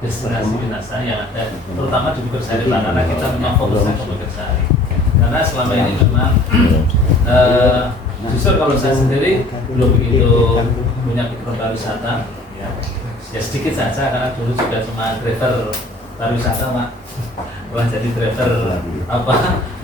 destinasi wisata yang ada, terutama di Bukit Sari, karena kita memang fokusnya ke Bukit Sari. Karena selama ini memang justru kalau saya sendiri belum begitu punya pikiran pariwisata, ya sedikit saja karena dulu juga cuma driver pariwisata, Pak. Wah, jadi driver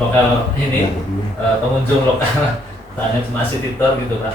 lokal ini, pengunjung lokal, hanya cuma city tour gitu, Pak.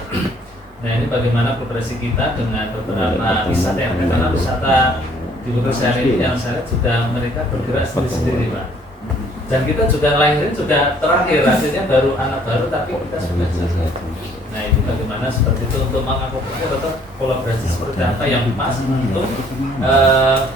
Nah, ini bagaimana kooperasi kita dengan beberapa wisata yang karena wisata di Bukit Sari ini yang saya lihat sudah mereka bergerak sendiri-sendiri, Pak. Dan kita juga lahirin juga terakhir, hasilnya baru anak baru tapi kita sudah selesai. Nah, ini bagaimana seperti itu untuk mengakomodir atau kolaborasi seperti apa yang pas untuk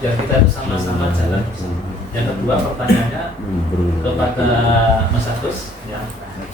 biar kita itu sama-sama jalan bersama. Yang kedua pertanyaannya kepada Mas Agus, ya.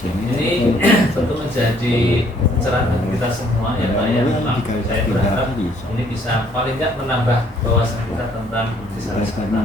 Ini tentu menjadi pencerahan bagi kita semua ya Pak, ya. Memang saya berharap ini bisa paling tidak menambah wawasan kita tentang desa wisata.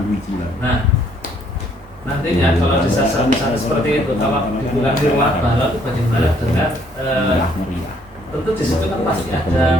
Nah, nantinya kalau desa wisata seperti itu, kalau dibilang dirlah bahwa itu bagaimana dengan tentu di situ kan pasti ada,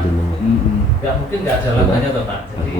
nggak mungkin nggak ada labanya toh Pak. Jadi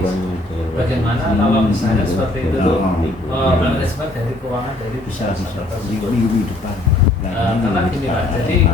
bagaimana kalau misalnya seperti itu tuh manajemen dari keuangan dari desa wisata tersebut. Karena gini Pak, jadi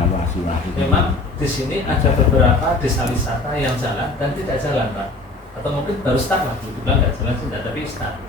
memang di sini ada beberapa desa wisata yang jalan dan tidak jalan Pak, atau mungkin baru start lah, dibilang nggak jalan sudah tapi start.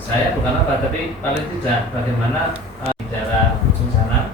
Saya bukan apa, tapi paling tidak bagaimana di daerah ujung sana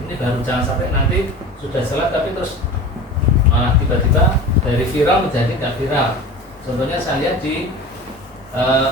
ini baru jangan sampai nanti sudah jalan tapi terus malah tiba-tiba dari viral menjadi nggak viral. Contohnya saya lihat di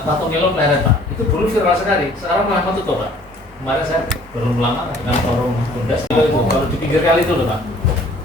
Patungilo Pleret Pak, itu dulu viral sekali, sekarang malah tutup Pak. Kemarin saya belum lama dengan forum BUMDes itu baru di pinggir kali itu loh Pak.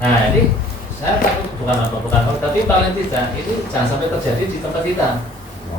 Nah ini saya takut bukan tapi paling tidak ini jangan sampai terjadi di tempat kita.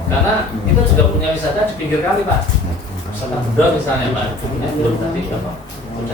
Karena kita juga punya wisata di pinggir kali Pak, wisata Bunda misalnya Pak, belum tadi sudah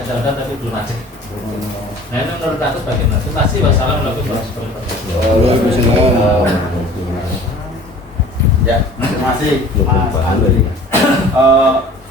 jalan tapi belum macet. Nah ini menurut aku bagaimana? Terima kasih. Wassalamualaikum warahmatullahi wabarakatuh. Ya, terima kasih Mas Andri.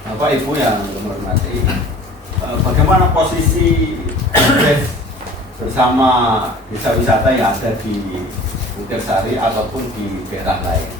Bapak Ibu yang menghormati, bagaimana posisi BUMDes bersama desa wisata yang ada di Bukit Sari ataupun di daerah lain?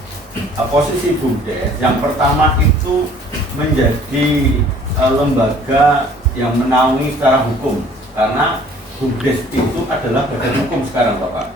Posisi BUMDes yang pertama itu menjadi lembaga yang menaungi secara hukum, karena BUMDes itu adalah badan hukum sekarang Bapak.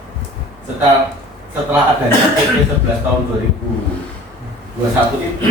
Setelah adanya PP 11 tahun 2021 itu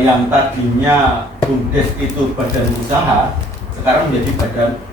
yang tadinya BUMDes itu badan usaha sekarang menjadi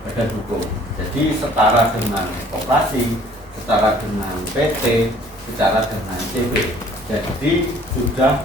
badan hukum. Jadi setara dengan koperasi, setara dengan PT, setara dengan CP. Jadi sudah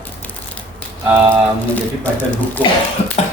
menjadi badan hukum.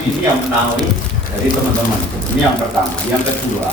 Ini yang menaungi dari teman-teman. Ini yang pertama. Yang kedua,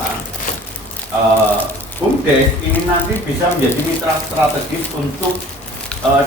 BUMDes ini nanti bisa menjadi mitra strategis untuk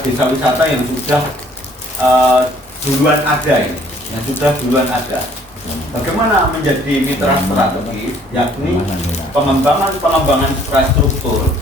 desa wisata yang sudah duluan ada ini, yang sudah duluan ada. Bagaimana menjadi mitra strategis, yakni pengembangan infrastruktur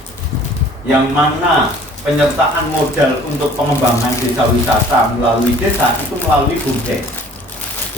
yang mana penyertaan modal untuk pengembangan desa wisata melalui desa itu melalui BUMDes.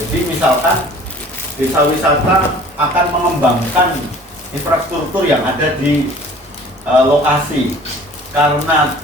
Jadi misalkan desa wisata akan mengembangkan infrastruktur yang ada di lokasi. Karena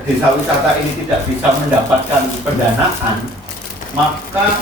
desa wisata ini tidak bisa mendapatkan pendanaan, maka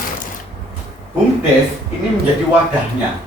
BUMDes ini menjadi wadahnya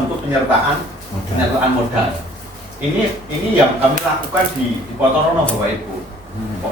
untuk penyertaan modal. Ini yang kami lakukan di Potorono, Bapak Ibu.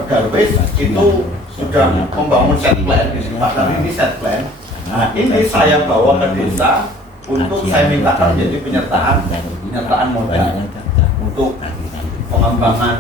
Darwis itu sudah membangun set plan, ini set plan. Nah, ini saya bawa ke desa untuk saya mintakan menjadi penyertaan modal untuk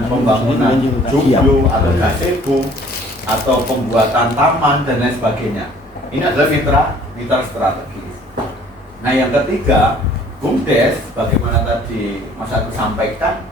pembangunan joglo atau gazebo atau pembuatan taman dan lain sebagainya. Ini adalah mitra strategis. Nah, yang ketiga, BUMDes, bagaimana tadi Mas Agus sampaikan,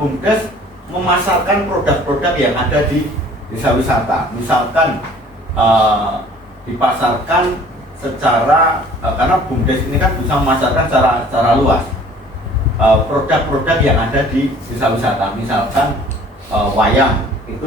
BUMDes memasarkan produk-produk yang ada di desa wisata. Misalkan dipasarkan secara karena BUMDes ini kan bisa memasarkan secara luas produk-produk yang ada di desa wisata. Misalkan wayang itu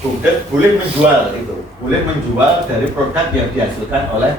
BUMDes boleh menjual dari produk yang dihasilkan oleh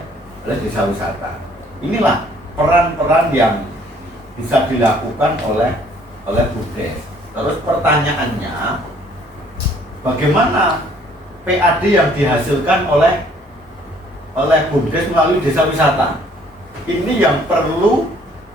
desa wisata. Inilah peran-peran yang bisa dilakukan oleh BUMDes. Terus pertanyaannya, bagaimana PAD yang dihasilkan oleh BUMDes melalui desa wisata? Ini yang perlu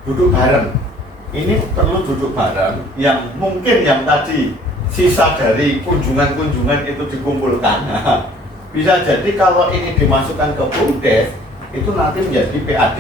duduk bareng. Yang mungkin yang tadi sisa dari kunjungan-kunjungan itu dikumpulkan. Bisa jadi kalau ini dimasukkan ke BUMDes, itu nanti menjadi PAD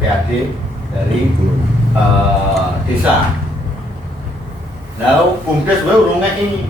dari desa. Nah, BUMDes ini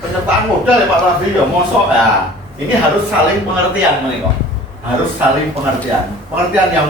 penyertaan modal ya Pak Rafi, ya mosok ya. Ini harus saling pengertian menika. Pengertian yang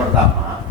pertama,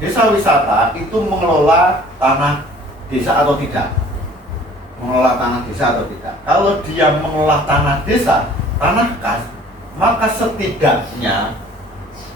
desa wisata itu mengelola tanah desa atau tidak. Kalau dia mengelola tanah desa, tanah kas, maka setidaknya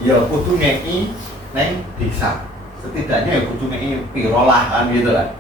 ya kudu ngeki neng desa. Setidaknya ya kudu ngeki piro lahan gitu kan.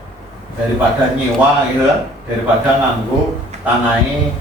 Daripada nyewa gitu kan, daripada nganggo tanahnya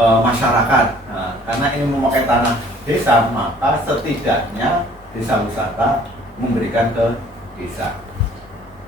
masyarakat. Nah, karena ini memakai tanah desa, maka setidaknya desa wisata memberikan ke desa.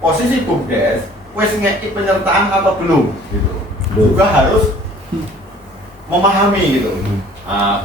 Posisi BUMDes, wes ngeki penyertaan atau belum gitu. Juga harus memahami gitu.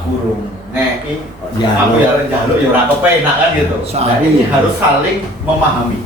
Kurung ngeki aku ya njaluk ya ora kepenak kan gitu. Nah, ini harus saling memahami.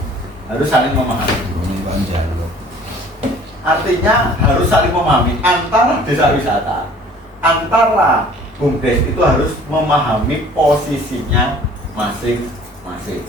Artinya harus saling memahami antara desa wisata, antara BUMDes itu harus memahami posisinya masing-masing.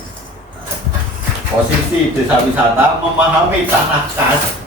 Posisi desa wisata memahami tanah kas,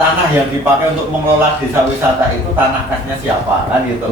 tanah yang dipakai untuk mengelola desa wisata itu tanah kasnya siapa kan gitu.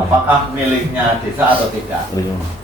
Apakah miliknya desa atau tidak.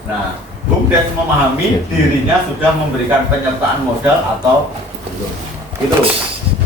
Nah, BUMDes memahami dirinya sudah memberikan penyertaan modal atau belum. Itu.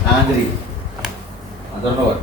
Nah, Andri. Matur nuwun.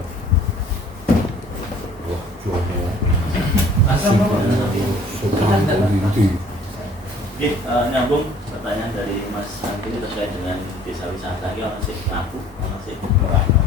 Nyambung pertanyaan dari Mas Andri terkait dengan desa wisata ini orang sih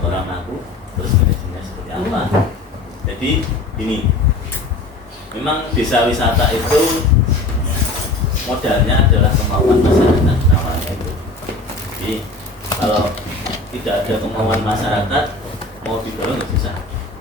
orang ngaku, terus manajemennya seperti apa. Jadi ini memang desa wisata itu modalnya adalah kemauan masyarakat awalnya itu. Jadi kalau tidak ada kemauan masyarakat, mau didorong nggak susah.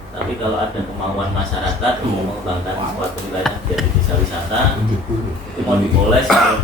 Tapi kalau ada kemauan masyarakat untuk mengembangkan suatu wilayah menjadi desa wisata, itu mau dipoles, mau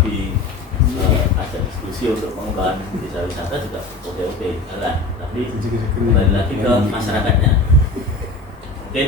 ada diskusi untuk pengembangan desa wisata juga oke jalan. Tapi kembali lagi ke masyarakatnya. Mungkin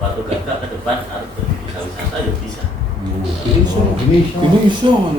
waktu gagak ke depan harus jadi desa wisata ya bisa. Ini iso.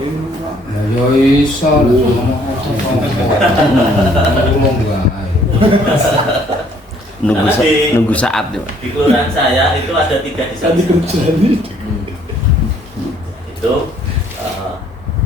Ya iso. Ngomong nunggu saat tuh. Di kelurahan saya itu ada 3 desa wisata. Itu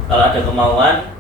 kalau ada kemauan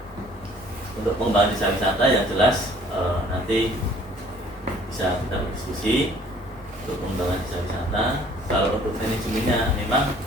untuk pengembangan desa wisata yang jelas nanti bisa kita berdiskusi untuk pengembangan desa wisata. Kalau untuk manajemennya memang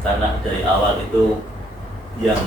karena dari awal itu yang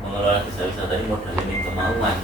mengelola desa wisata ini modalnya ini kemauan,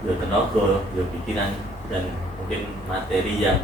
ya tenaga, ya pikiran dan mungkin materi yang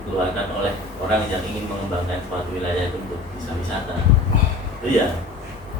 dikeluarkan oleh orang yang ingin mengembangkan suatu wilayah itu untuk desa wisata. Itu ya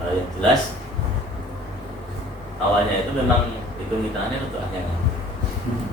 yang jelas awalnya itu memang hitung-hitungannya untuk hanya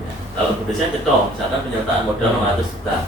ya. Kalau berdasarkan cetok, misalkan penyertaan modal 500 juta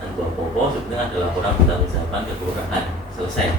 dan Bopo sebetulnya ada laporan bertanggung-jawaban kekurangan selesai.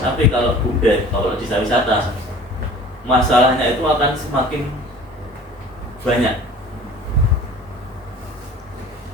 Tapi kalau budget, kalau desa wisata masalahnya itu akan semakin banyak.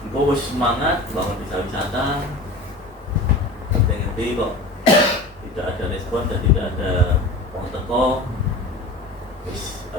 Engkau semangat bangun desa wisata, ngerti kok tidak ada respon dan tidak ada orang teko, terus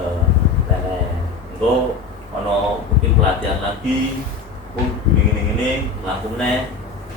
engkau ono mungkin pelatihan lagi, gini langsung nih,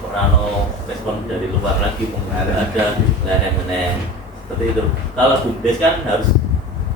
ono respon dari luar lagi, mungkin ada lain-lain seperti itu. Kalau BUMDes kan harus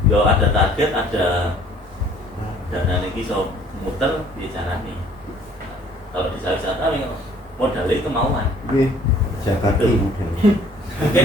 yo ada target, ada dana lagi so muter bicara nih. Kalau di wisata modalnya kemauan. Jabati mungkin. Mungkin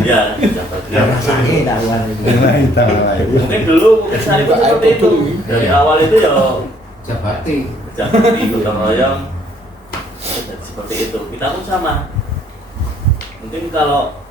ya mungkin dulu saya itu seperti itu dari awal itu ya Jabati gotong royong seperti itu. Kita pun sama. Mungkin kalau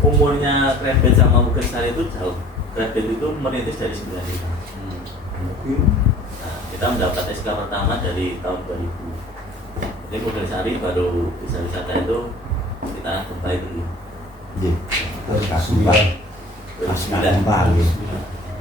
umurnya Krebet sama Bukan Sari itu jauh. Krebet itu merintis dari 95. Nah, kita mendapat SK pertama dari tahun 2000. Jadi Bukan Sari baru bisa wisata itu kita gempa itu. Iya.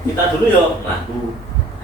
Kita dulu yo ngaku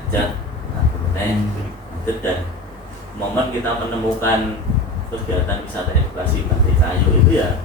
ajat, ngaku meneh, dan momen kita menemukan kegiatan wisata edukasi Pantai Kayu itu ya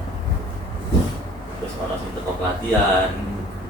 terus orang sing teko pelatihan,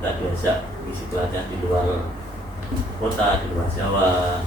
kita diajak misi pelatihan di luar kota, di luar Jawa.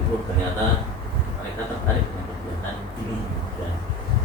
Itu ternyata mereka tertarik dengan kegiatan ini dan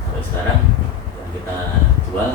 sampai sekarang yang kita jual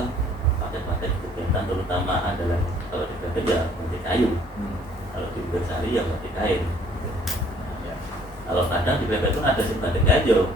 paket-paket kegiatan terutama adalah kalau di Krebet ya batik kayu, kalau di Bersari ya batik kain. Kalau kadang di Krebet itu ada sih batik kayu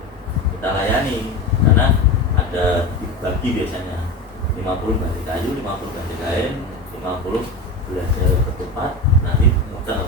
kita layani karena ada dibagi biasanya 50 batik kayu, 50 batik kain, 50 belajar ketupat, nanti muter.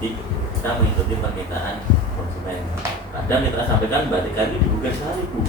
Jadi kita mengikuti permintaan konsumen. Kadang kita sampaikan batik kayu di Bukan Sari Bu.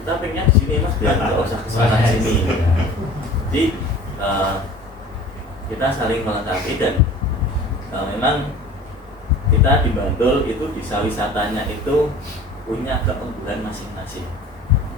Kita pengen di sini mas biar nggak usah kesana sini. Jadi kita saling melengkapi dan memang kita di Bantul itu desa wisatanya itu punya keunggulan masing-masing.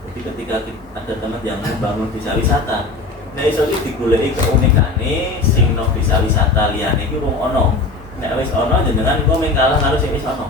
Jadi ketika ada teman yang membangun desa wisata, nah iso iki digoleki keunikane sing nang desa wisata liyane iki wong ono. Nek wis ono jenengan engko mung kalah karo sing wis ono.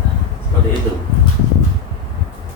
Nah, seperti itu.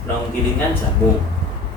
Nang Kilingan jamu.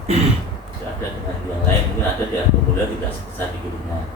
Tidak ada dengan yang lain, mungkin ada di Akumula tidak sebesar di Kilingan.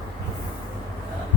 Nah,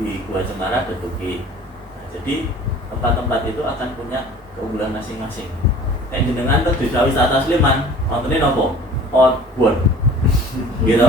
di Gua Cemara ada Tuki. Nah, jadi tempat-tempat itu akan punya keunggulan masing-masing. Nek jenengan tuh desa wisata Sleman, wonten napa? Outbound. Gitu.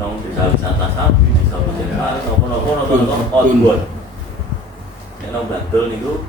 Nang desa wisata Sapi, desa Pasir napa-napa nonton outbound. Nek nang Bantul niku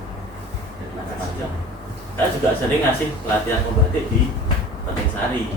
macam-macam. Saya juga sering ngasih pelatihan membatik di Penting Sari.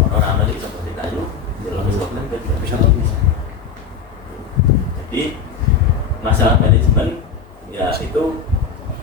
Orang-orang itu bisa batik kayu, bisa. Jadi masalah manajemen ya itu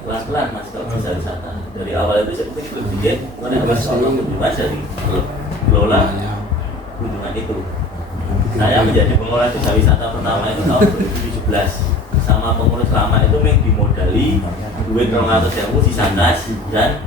pelan-pelan mas kalau bisa wisata. Dari awal itu saya berpikir mana harus orang kunjungan dari kelola kunjungan itu. Saya menjadi pengelola desa wisata pertama itu tahun 2017 sama pengurus lama itu dimodali duit 200.000 sisa kas dan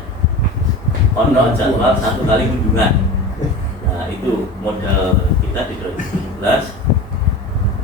ono jadwal 1 kali kunjungan. Nah itu modal kita di 2017.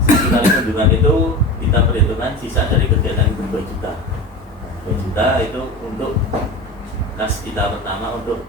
1 kali kunjungan itu kita perhitungkan sisa dari kegiatan itu 2 juta. 2 juta itu untuk kas kita pertama untuk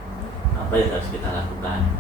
apa yang harus kita lakukan.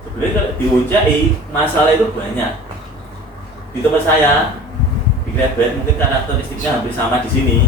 Sebenarnya kalau diuncai masalah itu banyak. Di tempat saya di Krebet mungkin karakteristiknya hampir sama di sini.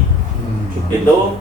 Itu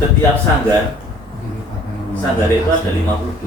setiap sanggar itu ada 58.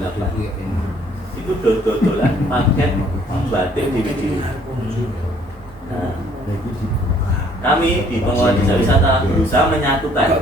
Itu dol-dolan paket membatik di Nah, kami di pengelola desa wisata berusaha menyatukan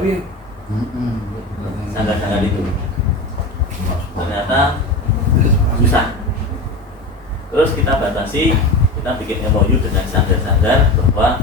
sanggar-sanggar itu. Ternyata susah. Terus kita batasi, kita bikin MOU dengan sanggar-sanggar bahwa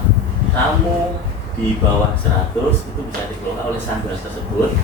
kamu di bawah 100 itu bisa dikelola oleh sanggar tersebut,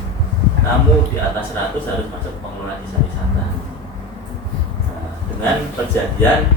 namun di atas 100 harus masuk pengelola desa wisata. Nah, dengan perjanjian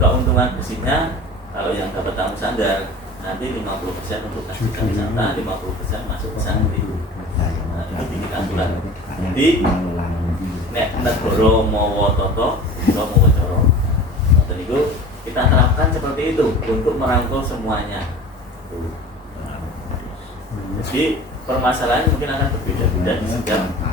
keuntungan bersihnya, kalau yang dapat tamu sanggar nanti 50% untuk kas desa wisata, 50% masuk ke santri. Nah, itu bikin aturan. Jadi nek negara mawa tata, kita mawa cara. Nah, itu kita terapkan seperti itu untuk merangkul semuanya. Jadi permasalahan mungkin akan berbeda-beda di setiap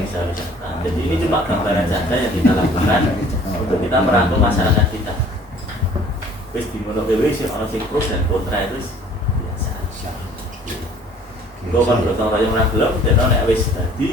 desa wisata. Jadi ini cuma gambaran saja yang kita lakukan untuk kita merangkul masyarakat kita. Wis di monokewe sing ana sing pros dan kontra itu biasa. Kalau kan berotong royong ora gelem, dene nek wis dadi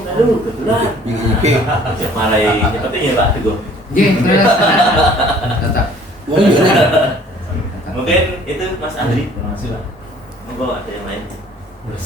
aduh, kebetulan. Oke. Ya marai penting ya Pak Teguh. Nggih, tetap. Mungkin itu Mas Andri. Terima kasih Pak. Monggo ada yang lain.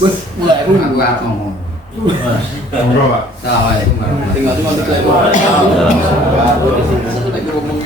Wes, mulai aku ngomong. Monggo Pak. Assalamualaikum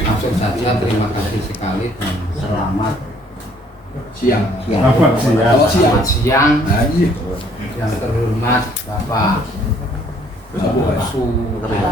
langsung saja, terima kasih sekali dan selamat siang. Selamat siang. Yang terhormat Bapak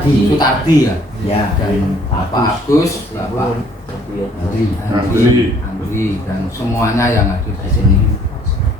Sutardi ya, dan Bapak Agus, Bapak Andri dan semuanya yang hadir di sini.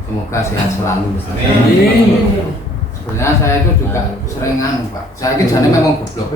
Semoga sehat selalu. Sebenarnya saya itu juga seringan Pak. Saya ini jadi memang goblok,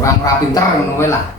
orang pintar ngono lah.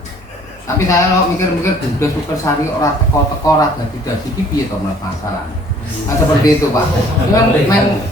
Tapi saya kalau mikir-mikir Bunda Sukersari orang teko-teko ora dadi piye to masalah. Nah, seperti itu Pak. Cuman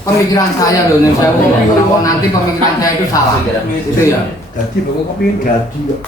pemikiran saya loh, kalau nanti pemikiran saya itu salah. Itu ya. Dadi bawa kopi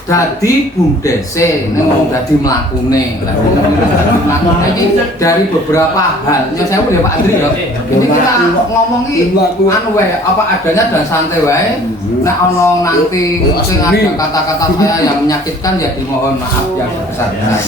Dadi bumdese, ngomong dadi mlakune. Mlakune iki dari beberapa hal. Ya saya udah Pak Andri ya. Ini kita ngomong iki anu wae, apa adanya dan santai wae. Nek ana nanti sing ada kata-kata saya yang menyakitkan ya dimohon maaf yang sebesar-besarnya.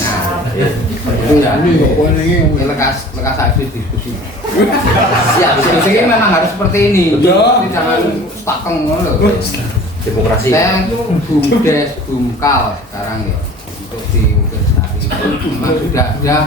Itu ya. Lekas diskusi. Ya, diskusi ini memang harus seperti ini. Jangan stakeng ngono lho. demokrasi. Saya itu bumdes bungkal sekarang ya untuk di Ukirsari. Memang sudah ada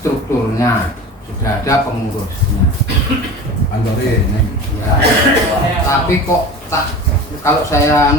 strukturnya, sudah ada pengurusnya. Ya. Tapi kok tak kalau saya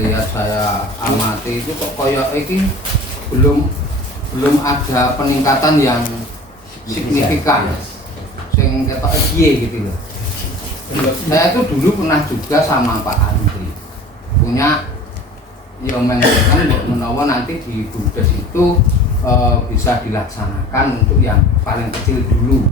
lihat saya amati itu kok koyok ini belum ada peningkatan yang signifikan. Sing ketok piye gitu loh. Saya itu dulu pernah juga sama Pak Andri punya yang mengatakan menawa nanti di Bumdes itu bisa dilaksanakan untuk yang paling kecil dulu.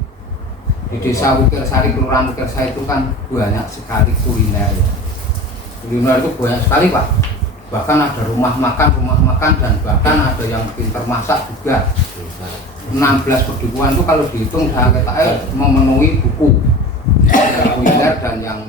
Di desa Ukirsari, kelurahan Ukirsari itu kan banyak sekali kuliner ya. Kuliner itu banyak sekali Pak. Bahkan ada rumah makan dan bahkan ada yang pintar masak juga. 16 perdukuhan itu kalau dihitung saya kata memenuhi buku kuliner dan yang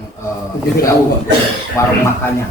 jauh warung makannya.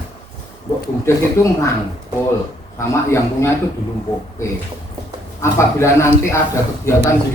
Bumdes itu merangkul sama yang punya itu dilumpuhke. Apabila nanti ada kegiatan di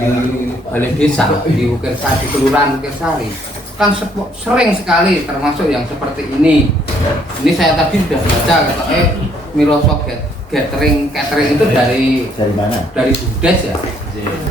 balai desa di Ukirsari, di kelurahan Ukirsari, kan sering sekali termasuk yang seperti ini. Ini saya tadi sudah baca kata Mirosok catering itu dari mana? Dari Bumdes ya,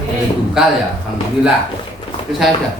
dari Bungkal ya, alhamdulillah. Itu saya sudah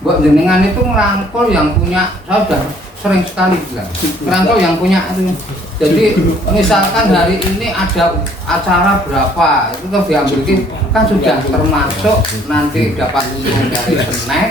buat jenengan itu merangkul yang punya, saya sudah sering sekali bilang merangkul yang punya itu. Jadi misalkan hari ini ada acara berapa itu tuh diambil kan sudah termasuk nanti dapat untung dari snack,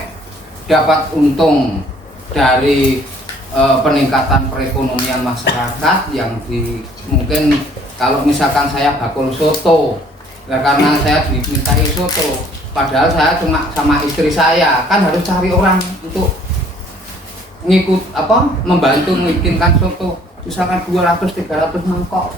dapat untung dari peningkatan perekonomian masyarakat yang mungkin kalau misalkan saya bakul soto, nah karena saya dimintai soto, padahal saya cuma sama istri saya kan harus cari orang untuk ngikut membantu membikinkan soto misalkan 200-300 mangkok.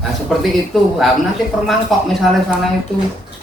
Nah seperti itu. Nah, nanti per mangkok misalnya sana itu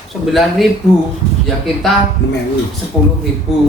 9.000 ya kita 10.000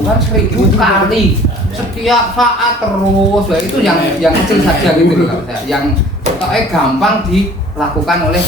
kan 1.000 kali setiap saat terus. Nah, itu yang kecil saja gitu loh saya. Yang gampang dilakukan oleh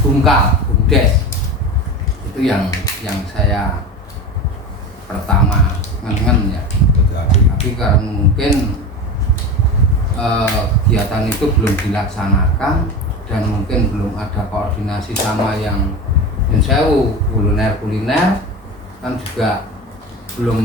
Bumdes. Itu yang saya pertama ngen ya. Tapi karena mungkin kegiatan itu belum dilaksanakan dan mungkin belum ada koordinasi sama yang kuliner kan juga belum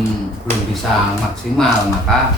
bisa maksimal, maka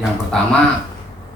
yang pertama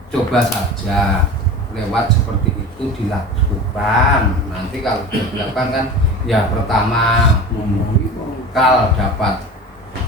coba saja lewat seperti itu dilakukan. Nanti kalau sudah dilakukan kan ya pertama memukal dapat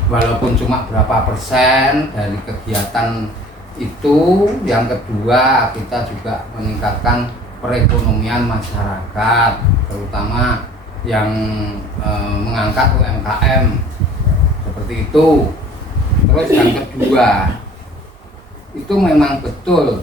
walaupun cuma berapa persen dari kegiatan itu. Yang kedua kita juga meningkatkan perekonomian masyarakat, terutama yang mengangkat UMKM seperti itu. Terus yang kedua itu memang betul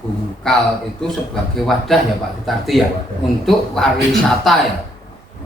Bungkal itu sebagai wadah ya Pak Sutardi ya untuk pariwisata ya.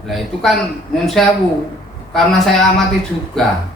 Nah itu kan nyun sewu, karena saya amati juga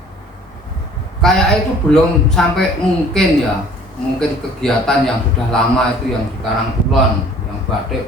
kayak itu belum sampai mungkin ya, mungkin kegiatan yang sudah lama itu yang di Karangkulon, yang batik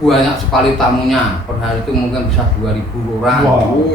banyak sekali tamunya, per hari itu mungkin bisa 2.000 orang. Wow.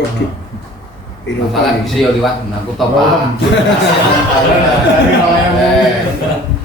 Masalah bisa ya liwat aku topa.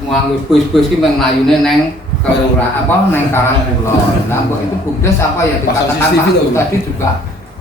Nganggo bus-bus ki meng mlayune neng kelurahan apa neng Karangkulon. Lah kok itu bumdes apa ya dikatakan Pak Agus tadi juga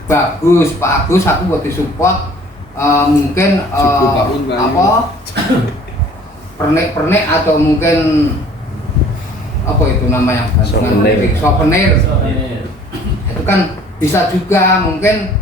bagus. Pak Agus aku buat disupport mungkin apa pernik-pernik atau mungkin apa itu namanya souvenir. Itu kan bisa juga mungkin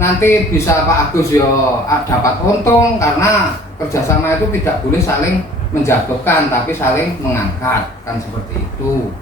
nanti bisa Pak Agus yo dapat untung karena kerjasama itu tidak boleh saling menjatuhkan tapi saling mengangkat, kan seperti itu.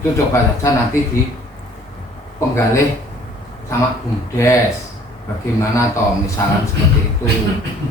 Itu coba saja nanti di penggalih sama BUMDes bagaimana toh misalnya seperti itu.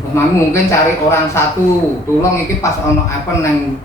Terus mungkin cari orang satu tolong iki pas ono apa neng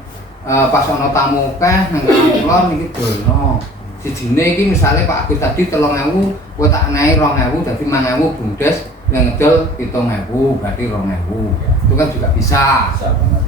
pas ono tamu keh nang Kulon iki dono sijine iki misale Pak Agus tadi 3.000 kowe tak naik 2.000 dadi 5.000 BUMDes yang ngedol 7.000 berarti 2.000 itu kan juga bisa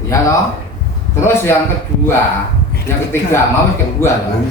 ya loh. Terus yang kedua yang ketiga mau kedua loh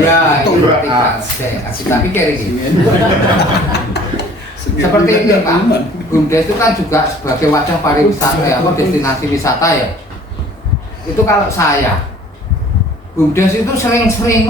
ya itu ketiga kita pikir ini seperti ini Pak. BUMDes itu kan juga sebagai wadah pariwisata ya, apa destinasi wisata ya. Itu kalau saya BUMDes itu sering-sering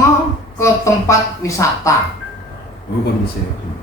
ke tempat wisata.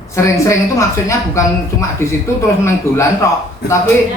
Sering-sering itu maksudnya bukan cuma di situ terus main dolan tok, tapi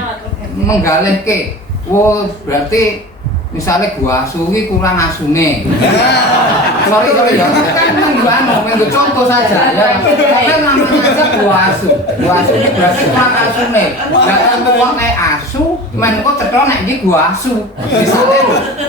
menggalih ke. Oh, berarti misalnya gua asuhi kurang asune. Sorry ya, kan menggo contoh saja ya. Kan namanya aja gua asu ini berarti kurang asune. Lah kan wong nek asu, men kok cetha nek iki gua asu.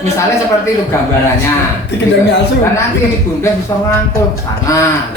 Misalnya seperti itu gambarannya. Dan nanti BUMDes bisa ngerangkul sana.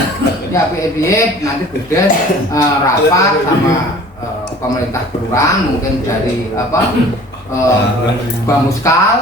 Ya piye-piye nanti BUMDes rapat sama pemerintah kelurahan mungkin dari apa Bamuskal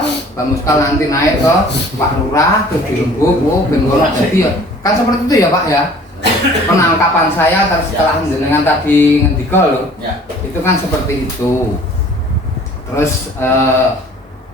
nanti naik ke Pak Lurah terus dirembuk, benggolok jadi ya kan seperti itu ya Pak ya. Penangkapan saya setelah dengan tadi ngendika loh ya. Itu kan seperti itu. Terus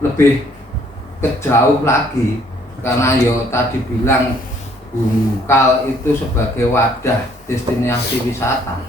lebih kejauh lagi karena yo tadi bilang Bungkal itu sebagai wadah destinasi wisata.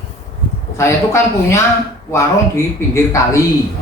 Saya itu kan punya warung di pinggir kali.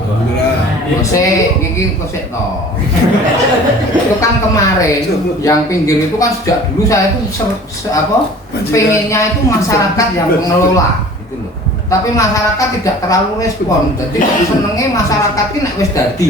Kosek, iki kosek toh. Itu kan kemarin yang pinggir itu kan sejak dulu saya itu pengennya itu masyarakat yang mengelola gitu loh. Tapi masyarakat tidak terlalu respon. Jadi senengnya masyarakat ini nek wis dadi.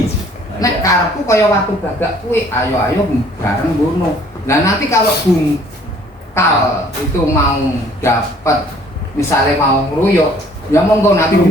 Nek karepku kaya watu gagak kuwi, ayo bareng ngono. Nah nanti kalau Bungkal itu mau dapat misalnya mau ngeruyuk ya monggo nanti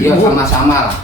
ya sama-sama lah.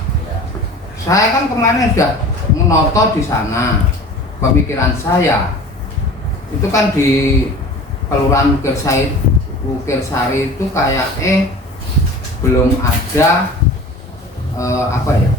Saya kan kemarin sudah menoto di sana. Pemikiran saya itu kan di Kelurahan Bukirsari itu kayak belum ada apa ya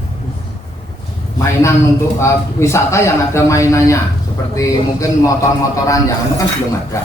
mainan untuk wisata yang ada mainannya seperti mungkin motor-motoran yang itu kan belum ada.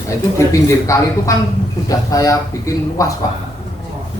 Nah, itu di pinggir kali itu kan sudah saya bikin luas Pak.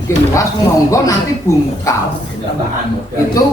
Bikin luas monggo nanti Bungkal itu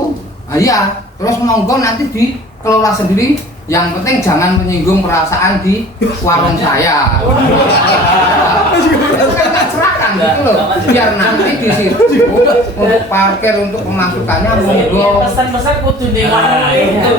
ya terus monggo nanti dikelola sendiri. Yang penting jangan menyinggung perasaan di warung saya. Serahkan gitu loh. Biar nanti di situ untuk parkir untuk pemasukannya monggo. Pesan-pesan kudu di warung itu.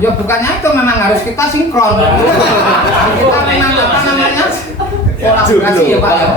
Ya bukannya itu memang harus kita sinkron. Kita memang apa namanya? kolaborasi ya Pak ya.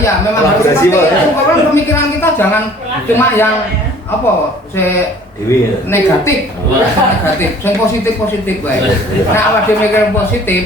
Iya, memang harus Kolaborasi, seperti Pak. itu. Karena pemikiran kita jangan cuma yang negatif, yang positif wae. Nek awak dhewe mikir positif,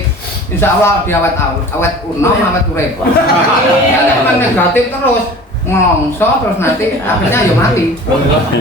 insyaallah di awet unom, awet urip. Nek memang negatif terus ngongso terus nanti akhirnya ya mati.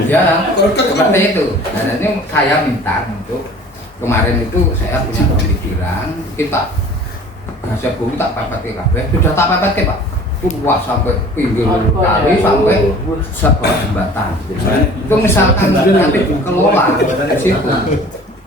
Ya, seperti itu. Nah, ini saya minta untuk kemarin itu saya punya pemikiran kita gasnya bumi tak pepet kabeh, sudah tak pepet Pak. Wah sampai pinggir kali sampai sebuah jembatan. Itu misalkan nanti dikelola di situ,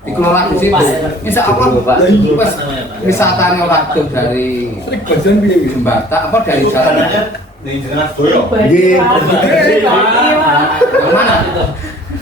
dikelola di situ. Insya Allah wisatanya orang dari jembatan apa dari jalan Ini jenengan doyo. yang mana?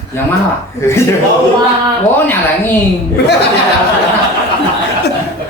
Yang mana Pak? Oh nyalangi.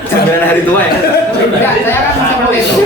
Jaminan hari tua ya. Enggak, saya kan seperti itu.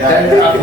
Dan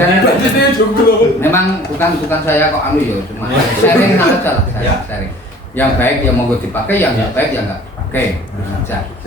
memang bukan saya kok ya, cuma sharing aja lah, saya sharing. Yang baik yang mau dipakai, yang nggak baik yang nggak pakai.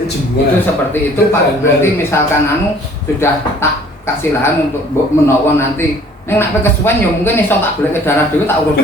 Itu seperti itu Pak. Nanti misalkan sudah tak kasih lahan untuk menawa nanti. Neng nak kesuwen ya mungkin iso tak golek darah dhewe tak urus.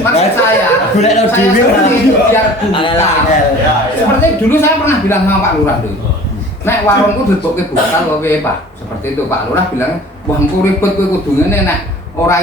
Maksud saya biar seperti dulu saya pernah bilang sama Pak Lurah dulu. Nek warungku ditutuke buka lho Pak. Seperti itu Pak Lurah bilang, "Wah engko ribet kowe kudu ngene nek ora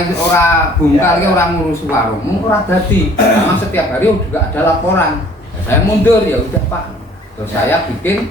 bungkal ki ora ngurus warungmu ora dadi." Memang setiap hari juga ada laporan. Saya mundur ya udah Pak. Terus saya bikin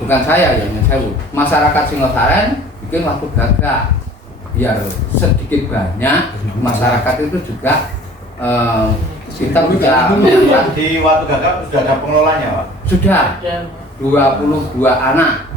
bukan saya ya sewu. Masyarakat Singosaren bikin waktu gagak biar sedikit banyak masyarakat itu juga kita bisa Di waktu gagak sudah ada pengelolanya Pak? sudah 22 anak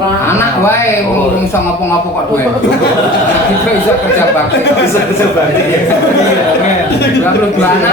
anak wae wong iso ngopo-ngopo kok duwe kita bisa kerja bakti Bisa balik ya. 22 anak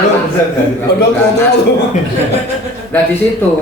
dan di situ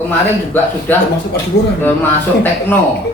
kemarin juga sudah masuk Tekno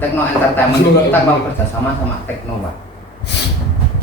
Tekno Entertainment itu kita mau kerjasama sama Tekno Pak.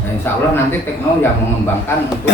Nah, insya Allah nanti Tekno yang mengembangkan untuk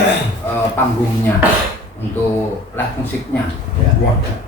panggungnya, untuk live musiknya, ya.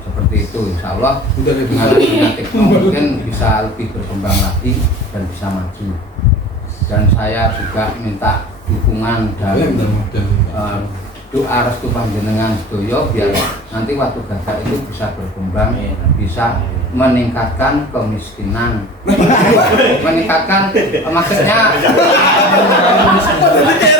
Seperti itu. Insya Allah dengan Tekno mungkin bisa lebih berkembang lagi dan bisa maju. Dan saya juga minta dukungan dan doa restu panjenengan sedoyo biar nanti waktu gagak itu bisa berkembang, bisa meningkatkan kemiskinan, meningkatkan maksudnya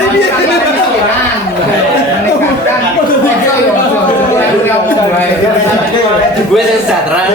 kemiskinan, meningkatkan Gue sejahtera.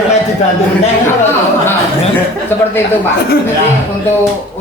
Seperti itu Pak. Jadi untuk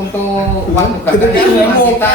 waktu gagaknya memang kita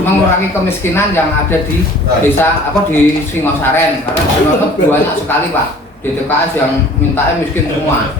mengurangi kemiskinan yang ada di desa di Singosaren karena Singosaren banyak sekali Pak. Di TKS yang mintanya miskin semua.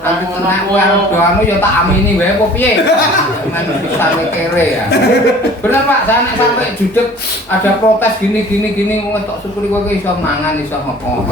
Karena doamu ya tak amini wae apa piye. Men bisa mikire ya. Bener Pak, saya nek sampai judeg ada protes gini wong tok syukuri kowe iso mangan iso ngopo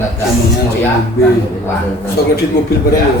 dadak. Oh ya. Kredit mobil bareng ya.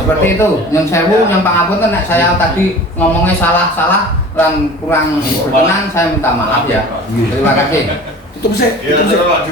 Seperti itu. Nyun sewu, nyun pangapunten nek saya tadi ngomongnya salah dan kurang berkenan saya minta maaf ya. Terima kasih. Tutup sih.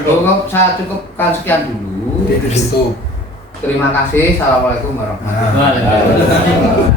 Cukup, saya cukupkan sekian dulu. Tutup. Terima kasih. Assalamualaikum warahmatullahi wabarakatuh.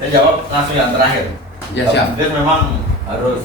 Saya jawab langsung yang terakhir. Ya siap. Kemudian memang harus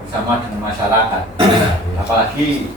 bersama dengan masyarakat. Apalagi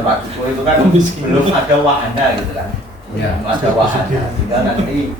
Pak Cukur itu kan belum ada wahana gitu kan. Ya. Belum ada wahana. Sehingga nanti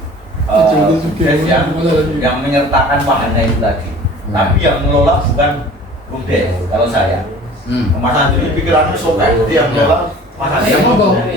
BUMDes yang menyertakan wahana itu tadi. Tapi yang mengelola bukan BUMDes kalau saya. Mas Andri pikirannya sobek, dia yang mengelola Mas Andri.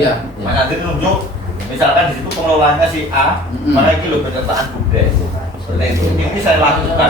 Ya. Mas Andri nunjuk, misalkan di situ pengelolanya si A, maka ini loh penyertaan BUMDes. Seperti itu. Ini saya lakukan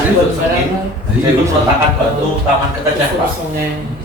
itu meletakkan batu taman kececeh Pak.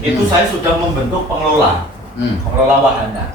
Itu saya sudah membentuk pengelola wahana.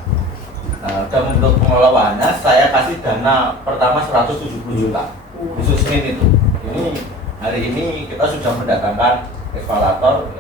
Sudah membentuk pengelola wahana, saya kasih dana pertama 170 juta. Khusus itu. Ini hari ini kita sudah mendatangkan eskalator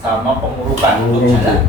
sama pengurukan untuk jalan.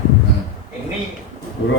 Ini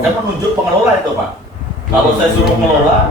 saya menunjuk pengelola itu Pak. Kalau saya suruh mengelola,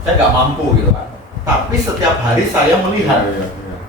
saya nggak mampu gitu Pak. Tapi setiap hari saya melihat,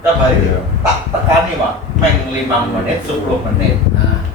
setiap hari tak tekani Pak, meng 5 menit, 10 menit.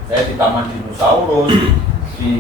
Saya di Taman Dinosaurus, di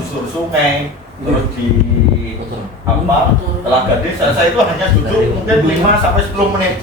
susur sungai, terus di Telaga Desa. Saya itu hanya duduk mungkin 5 sampai 10 menit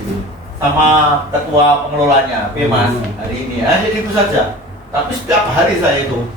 sama ketua pengelolanya, Mas, hari ini hanya itu saja. Tapi setiap hari saya itu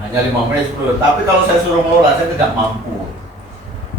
hanya 5 menit 10 menit. Tapi kalau saya suruh mengelola, saya tidak mampu,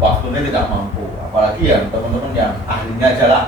waktunya tidak mampu. Apalagi yang teman-teman yang ahlinya aja lah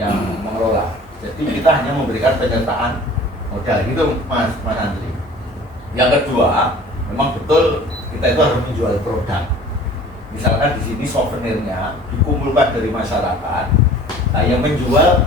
yang mengelola. Jadi kita hanya memberikan penyertaan modal gitu, Mas Andri. Yang kedua, memang betul kita itu harus menjual produk. Misalkan di sini souvenirnya dikumpulkan dari masyarakat. Nah, yang menjual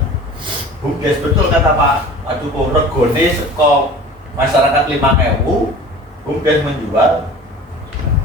BUMDes, betul kata Pak Duko, regone seko masyarakat 5.000, BUMDes menjual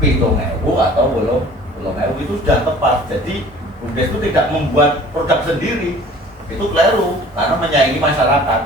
7.000 atau 8.000, itu sudah tepat. Jadi BUMDes itu tidak membuat produk sendiri, itu keliru karena menyaingi masyarakat.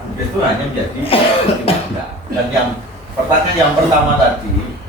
BUMDes itu hanya menjadi lembaga. Dan yang pertanyaan yang pertama tadi,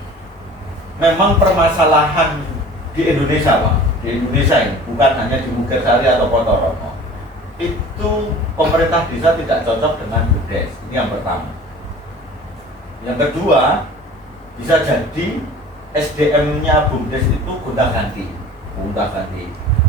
memang permasalahan di Indonesia, Pak, di Indonesia ini bukan hanya di Mugirsari atau Potorono, itu pemerintah desa tidak cocok dengan BUMDes. Ini yang pertama. Yang kedua, bisa jadi SDM-nya BUMDes itu gonta-ganti.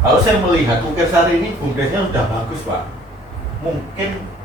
Kalau saya melihat Mugirsari ini BUMDesnya sudah bagus, Pak. Mungkin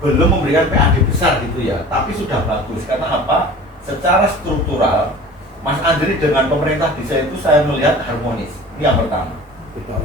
belum memberikan PAD besar gitu ya, tapi sudah bagus. Karena apa? Secara struktural, Mas Andri dengan pemerintah desa itu saya melihat harmonis. Ini yang pertama,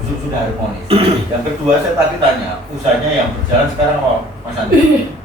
sudah harmonis. Yang kedua, saya tadi tanya usahanya yang berjalan sekarang, Mas Andri,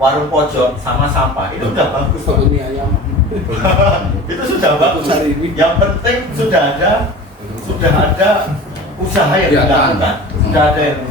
warung pojok sama sampah itu sudah bagus, Pak. Itu sudah bagus. Yang penting sudah ada usaha yang dilakukan, sudah ada yang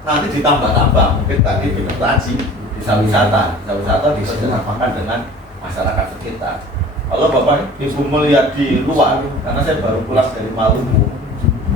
nanti ditambah-tambah. Mungkin tadi tadi desa wisata dikerjasamakan dengan masyarakat sekitar. Kalau Bapak Ibu melihat di luar, karena saya baru pulang dari Maluku,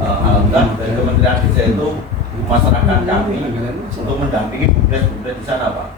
alhamdulillah dari Kementerian Desa itu masyarakat kami untuk mendampingi BUMDes di sana, Pak.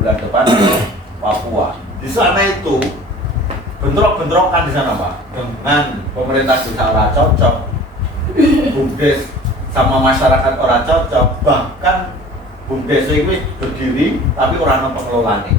Bulan depan Papua. Di sana itu bentrok-bentrokan di sana, Pak, dengan pemerintah desa ora cocok, BUMDes sama masyarakat ora cocok, bahkan BUMDes ini berdiri tapi orang pengelolanya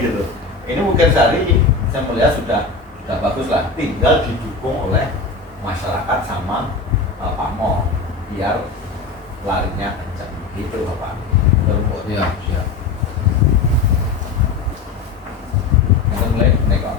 gitu. Ini Mugirsari saya melihat sudah bagus lah, tinggal didukung oleh masyarakat sama pamor biar larinya kencang gitu, Bapak. Terus Ya, siap. kita mulai nekok.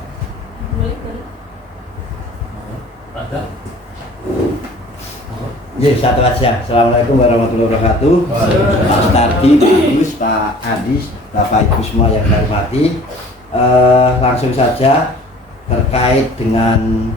Ada? Ya, satu aja. Assalamualaikum warahmatullahi wabarakatuh. Pak Sutardi, Pak Agus, Pak Adis, Bapak Ibu semua yang saya hormati. Langsung saja terkait dengan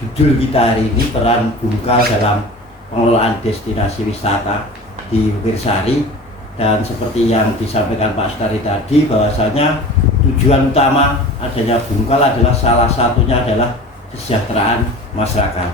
judul kita hari ini, peran Bungkal dalam pengelolaan destinasi wisata di Mugirsari. Dan seperti yang disampaikan Pak Sutardi tadi, bahwasanya tujuan utama adanya Bungkal adalah salah satunya adalah kesejahteraan masyarakat.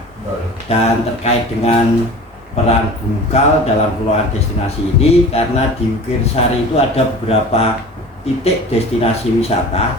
Dan terkait dengan peran Bungkal dalam pengelolaan destinasi ini, karena di Mugirsari itu ada beberapa titik destinasi wisata,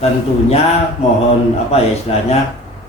tentunya mohon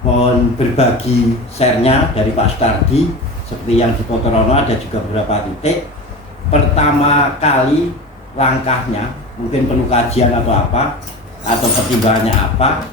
mohon berbagi share-nya dari Pak Sutardi. Seperti yang di Potorono ada juga beberapa titik. Pertama kali langkahnya, mungkin perlu kajian atau apa, atau pertimbangannya apa,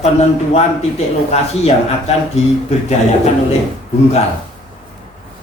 penentuan titik lokasi yang akan diberdayakan oleh Bungkal.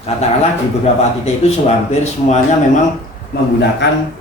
Katakanlah di beberapa titik itu hampir semuanya memang menggunakan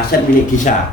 aset milik desa.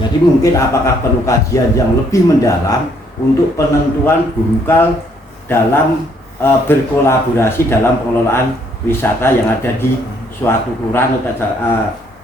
Jadi mungkin apakah perlu kajian yang lebih mendalam untuk penentuan Bungkal dalam berkolaborasi dalam pengelolaan wisata yang ada di suatu kelurahan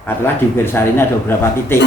adalah di Mugirsari ini ada beberapa titik.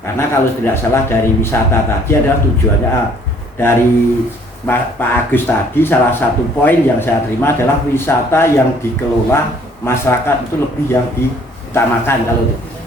Karena kalau tidak salah dari wisata tadi adalah tujuannya dari Pak Agus tadi, salah satu poin yang saya terima adalah wisata yang dikelola masyarakat itu lebih yang diutamakan.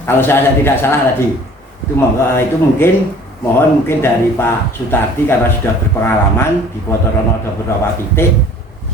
Kalau saya tidak salah tadi itu mungkin mohon dari Pak Sutardi karena sudah berpengalaman di Potorono ada beberapa titik.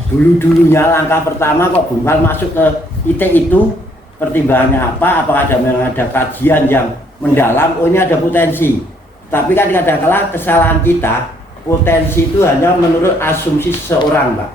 Dulunya langkah pertama kok Bungkal masuk ke titik itu, pertimbangannya apa? Apakah ada kajian yang mendalam? Oh, ini ada potensi. Tapi kan kadang-kadang kesalahan kita, potensi itu hanya menurut asumsi seseorang, Pak.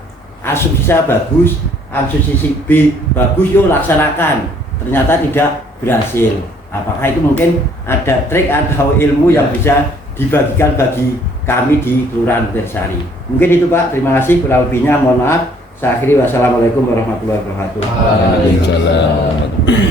Asumsi saya bagus, asumsi si B bagus, yuk laksanakan. Ternyata tidak berhasil. Apakah itu mungkin ada trik atau ilmu yang bisa dibagikan bagi kami di Kelurahan Budirsari? Mungkin itu Pak, terima kasih, kurang lebihnya mohon maaf. Saya akhiri, wassalamualaikum warahmatullahi wabarakatuh.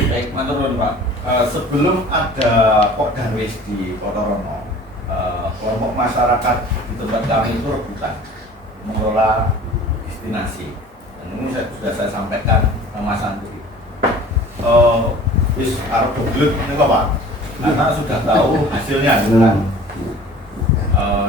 Baik, matur Pak. Sebelum ada Pok Darwis di Potorono, kelompok masyarakat di tempat kami itu rebutan mengelola destinasi. Dan ini sudah saya sampaikan ke Mas Andri. Wis arep doblet niku Pak. Karena sudah tahu hasilnya gitu kan.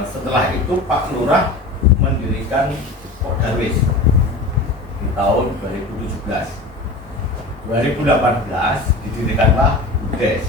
Setelah itu Pak Lurah mendirikan Pok Darwis di tahun 2017. 2018 didirikanlah BUMDes.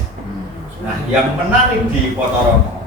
Nah, yang menarik di Potorono,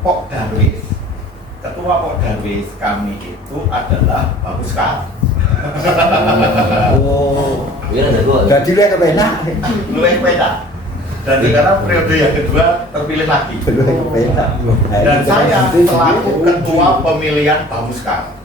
Pok Darwis, ketua Pok Darwis kami itu adalah Pak Buskar. Oh, iya ada gua. Jadi lu yang enak. Luwih penak. Dan sekarang periode yang kedua terpilih lagi. Dan saya selaku ketua pemilihan Pak Buskar.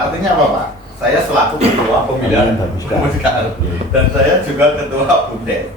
Artinya apa Pak? Saya selaku ketua pemilihan Pak Buskar. Dan saya juga ketua BUMDes.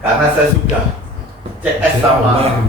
Karena saya sudah CS sama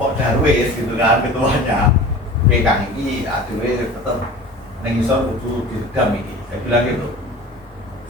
Pok Darwis gitu kan, ketuanya PKI, aduh tetap neng isor kudu diredam iki. Saya bilang gitu.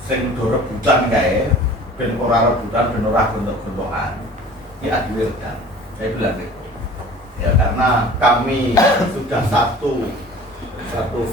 Sing do rebutan kae, ben ora rebutan, ben ora gontok-gontokan. Ya aduh redam. Saya bilang gitu. Ya karena kami sudah satu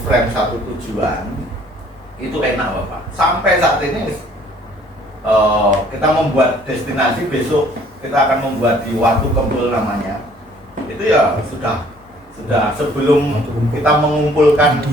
frame, satu tujuan. Itu enak Bapak. Sampai saat ini kita membuat destinasi, besok kita akan membuat di Watu Kempul namanya. Itu ya sudah sebelum kita mengumpulkan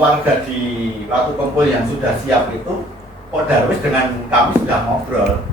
warga di Watu Kempul yang sudah siap itu, Pok Darwis dengan kami sudah ngobrol.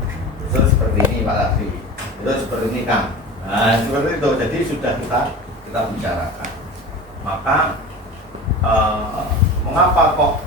Itu seperti ini Pak Ladri, itu seperti ini Kang. Nah seperti itu, jadi sudah kita bicarakan. Maka mengapa kok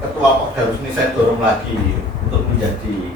ketua Pok Darwis ini saya dorong lagi untuk menjadi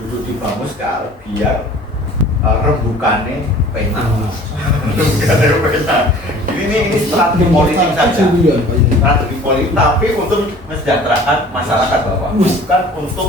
duduk di Bamuskar biar rembukannya penak. Ini strategi politik saja. Strategi politik, tapi untuk mensejahterakan masyarakat Bapak, bukan untuk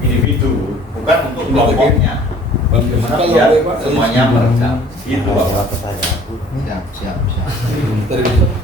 individu, bukan untuk kelompoknya. Bagaimana biar semuanya meredam. Itu Bapak. Siap.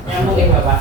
Nyambung ya Bapak.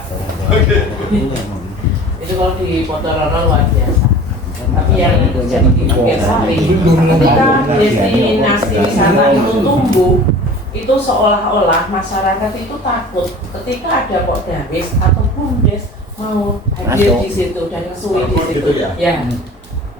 Itu kalau di Potorono luar biasa. Tapi yang terjadi di Budirsari, ketika destinasi wisata itu tumbuh, itu seolah-olah masyarakat itu takut ketika ada Pok Darwis atau BUMDes mau hadir di situ dan ngesui di situ. Ya.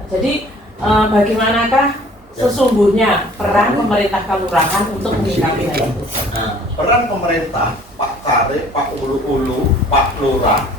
Jadi bagaimanakah sesungguhnya peran pemerintah kelurahan untuk menyikapi hal itu? Nah, peran pemerintah, Pak Kare, Pak Ulu-Ulu, Pak Lurah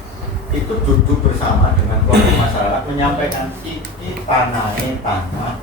itu duduk bersama dengan kelompok masyarakat menyampaikan ini tanahnya tanah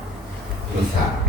desa,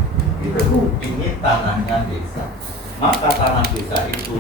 ini tanahnya desa. Maka tanah desa itu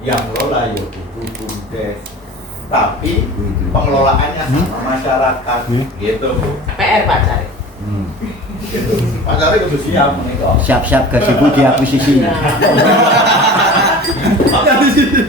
yang lola ya BUMDes, tapi pengelolaannya sama masyarakat, gitu Bu. PR Pak Cari. Gitu. Pak Cari kudu siap menikah. Siap-siap gazebo diakuisisi.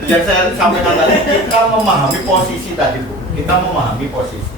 Yang saya sampaikan tadi, kita memahami posisi tadi Bu. Kita memahami posisi.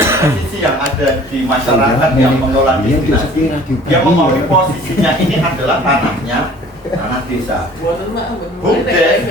Posisi yang ada di masyarakat yang mengelola destinasi. Dia memahami posisinya ini adalah tanah desa. BUMDes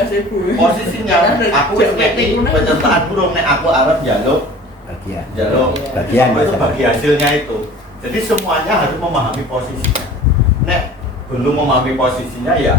posisinya aku estetik penyertaan burung nek aku arep jaluk bagian itu bagi hasilnya itu. Jadi semuanya harus memahami posisinya. Nek belum memahami posisinya ya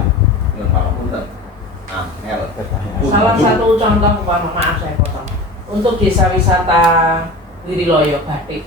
Salah satu contoh maaf saya potong. Untuk desa wisata Wiriloyo Batik.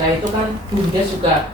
Nah itu kan BUMDes juga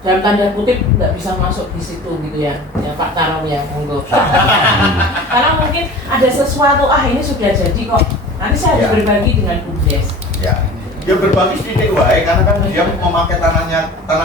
dalam tanda kutip nggak bisa masuk di situ gitu ya Pak Tarong ya monggo. Karena mungkin ada sesuatu ini sudah jadi kok. Nanti saya harus berbagi dengan BUMDes. Ya. Dia berbagi sedikit wae karena kan dia memakai tanah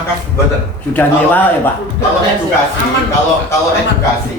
kas buatan. Sudah nyewa ya Pak. Kalau edukasi, kalau edukasi,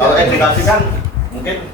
kalau edukasi kan mungkin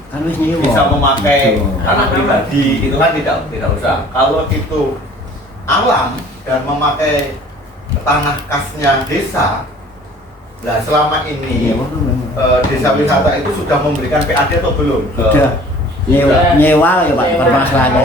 bisa memakai tanah pribadi itu kan tidak usah. Kalau itu alam dan memakai tanah kasnya desa, nah selama ini desa wisata itu sudah memberikan PAD atau belum ke nyewa ya Pak permasalahannya.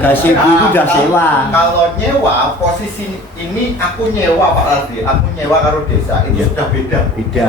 Gazebo itu udah sewa. Kalau nyewa, posisi ini aku nyewa Pak Ardi, aku nyewa karo desa, itu sudah beda. Beda.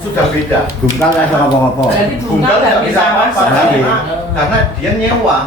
Sudah beda. Bungkal nggak bisa ngomong-ngomong. Berarti Bungkal nggak bisa apa-apa masuk. karena dia nyewa.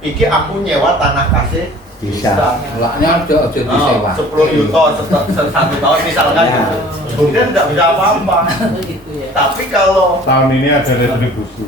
Iki aku nyewa tanah kasih Bisa. Laknya aja disewa. 10 juta satu tahun misalkan Ya. gitu. Kemudian nggak bisa apa-apa. gitu ya. Tapi kalau Tahun ini ada retribusi.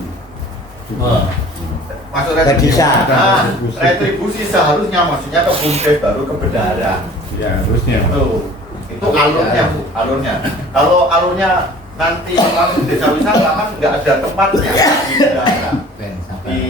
Oh. masuk Ke desa. retribusi seharusnya maksudnya ke bumdes baru ke bendahara. Ya harusnya. Itu alurnya Bu, alurnya. Kalau alurnya nanti langsung desa wisata kan nggak ada tempatnya di bendahara. Di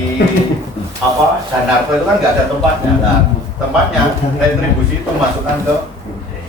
apa Danarto itu kan nggak ada tempatnya. Nah, tempatnya retribusi itu masukkan ke bumdes.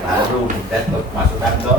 Baru bumdes masukkan ke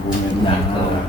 bendahara.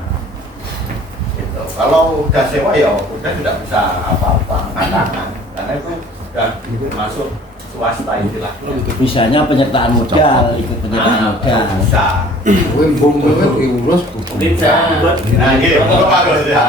Gitu. Kalau udah sewa ya udah tidak bisa apa-apa katakan karena itu udah masuk swasta istilahnya. Misalnya penyertaan modal, ikut penyertaan modal. Bisa. Kowe mbung-mbung diurus Mungkin saya buat Nah, gitu. Bagus ya.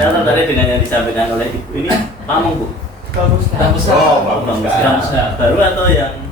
saya tertarik dengan yang disampaikan oleh Ibu ini Pamong Bu. Bagus kan? Oh, bagus. Yang baru atau yang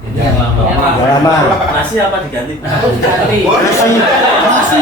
Ini yang lama. Udah lama. nasi apa diganti? Aku diganti. Nasi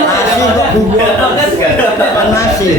kok bubur. Nasi.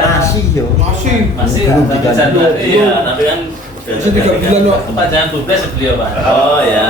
Nasi yo. Masih Belum ada diganti. satu. Iya, tapi kan Masih 3 bulan kok. Kepanjangan tugas beliau Pak. Oh ya,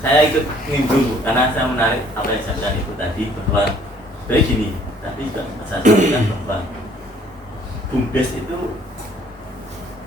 saya ikut nimbrung Bu, karena saya menarik apa yang saya itu tadi bahwa sebenarnya gini, tapi juga Mas Hasan bilang bahwa bumdes itu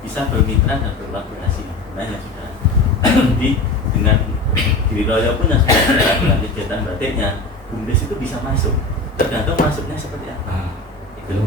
bisa bermitra dan berkolaborasi. Nah, yang sudah di dengan Giri Royo pun yang sudah dengan kegiatan batiknya, bumdes itu bisa masuk. Tergantung masuknya seperti apa. Itu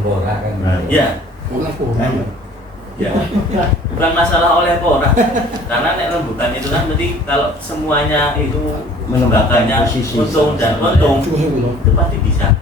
ya. Ya, bukan masalah oleh pora, karena nek rembukan itu kan berarti kalau semuanya itu Menempatkan lembagannya posisi. untung dan untung itu pasti bisa.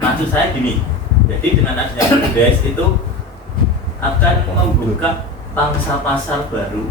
Maksud saya gini, jadi dengan adanya bumdes itu akan membuka pangsa pasar baru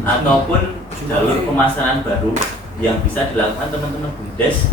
ataupun jalur pemasaran baru yang bisa dilakukan teman-teman bumdes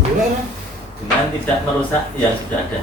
dengan tidak merusak yang sudah ada.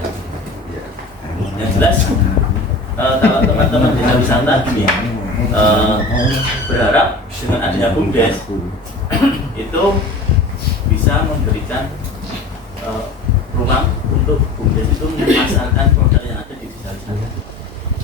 Yang jelas kalau teman-teman desa wisata gini berharap dengan adanya bumdes itu bisa memberikan ruang untuk bumdes itu memasarkan produk yang ada di desa wisata.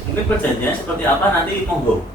Mungkin perjanjiannya seperti apa nanti monggo.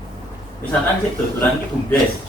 Misalkan si dodolan ki bumdes,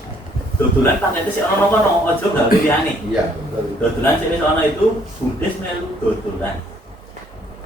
dodolan paketnya si ono ojo gawe liyane. Iya. Dodolan si ono itu bumdes melu dodolan.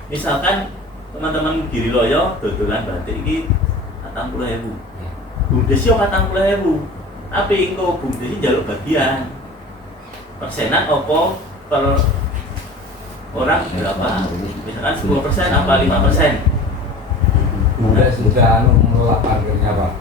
Misalkan teman-teman Giri Loyo dodolan batik iki 40.000. Bumdes yo 40.000. Tapi engko bumdes iki njaluk bagian. Persenan opo per orang berapa? Misalkan 10% apa 5%. Bumdes sudah mengelola parkirnya Pak.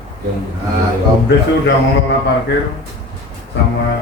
Bumdes itu udah mengelola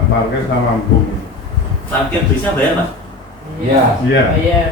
parkir sama bum. Parkir bisa bayar, Pak? Iya. Iya. Bayar.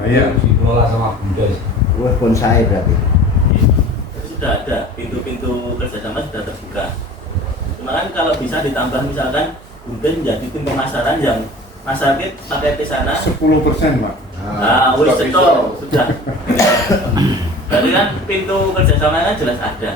Iya. Dikelola sama Bumdes. Wah, bonsai berarti. Sudah ada pintu-pintu kerjasama sudah terbuka. Cuma kan kalau bisa ditambah misalkan Bumdes menjadi tim pemasaran yang masyarakat pakai ke sana 10% Pak. nah, wis cetok sudah. Berarti kan pintu kerjasama kan jelas ada.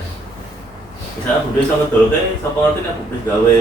Misalnya Bumdes iso ngedolke sapa ngerti nek Bumdes gawe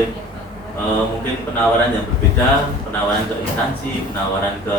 mungkin penawaran yang berbeda, penawaran ke instansi, penawaran ke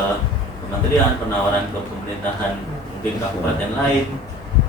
kementerian, penawaran ke pemerintahan mungkin kabupaten lain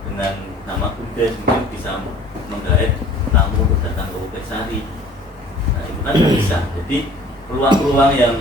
dengan nama Bumdes mungkin bisa menggait tamu untuk datang ke Bukit Sari. Nah itu kan bisa. Jadi peluang-peluang yang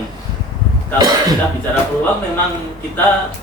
kalau kita bicara peluang memang kita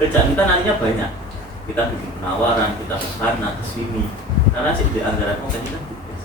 kerjaan kita nantinya banyak. Kita bikin penawaran, kita ke sana, ke sini. Karena sih di anggaran kita kan Bumdes.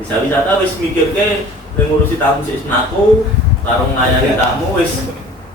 Bisa wisata wis mikir ke ngurusi tamu sih senaku, karo nglayani tamu wis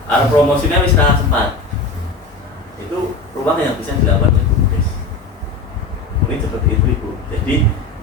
arep promosinya wis setengah sempat. Itu peluang yang bisa dilakukan oleh Bumdes. Mungkin seperti itu Ibu. Jadi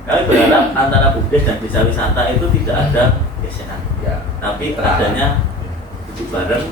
kami berharap antara Bumdes dan desa wisata itu tidak ada gesekan. Ya. Tapi adanya duduk bareng,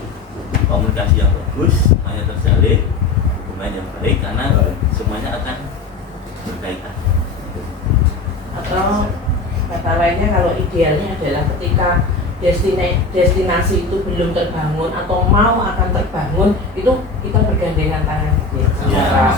komunikasi yang bagus, semuanya terjalin, hubungan yang baik karena semuanya akan berkaitan. Atau kata lainnya kalau idealnya adalah ketika destinasi itu belum terbangun atau mau akan terbangun itu kita bergandengan tangan Ya.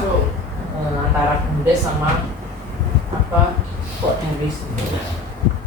antara BUMDes sama apa kok Enris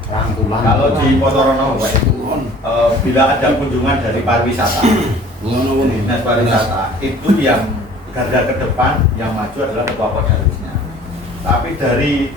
Rangkuman. Kalau di Potorono, bila ada kunjungan dari pariwisata, dinas pariwisata itu yang garda terdepan yang maju adalah ketua Podarwisnya. Tapi dari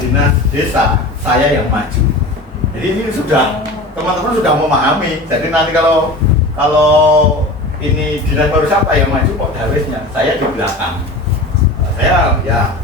dinas desa saya yang maju. Jadi ini sudah teman-teman sudah memahami. Jadi nanti kalau ini dinas pariwisata yang maju Podarwisnya, saya di belakang. Saya ya,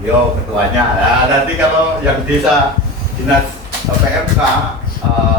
yo ketuanya. Nah, nanti kalau yang desa dinas PMK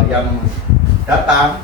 yang datang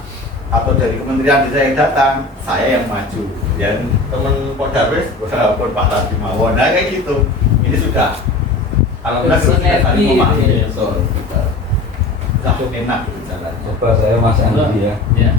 atau dari kementerian desa yang datang, saya yang maju. Dan teman Podarwis walaupun Pak Ladi Mawon, nah kayak gitu. Ini sudah alhamdulillah sudah saling memahami. Cukup enak jalan. Coba saya Mas Andi ya. Ya.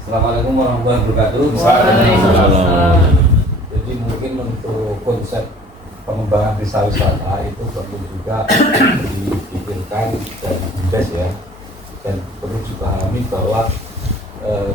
Assalamualaikum warahmatullahi wabarakatuh. Waalaikumsalam. Jadi mungkin untuk konsep pengembangan desa wisata itu perlu juga dipikirkan dan BUMDes ya, dan perlu dipahami bahwa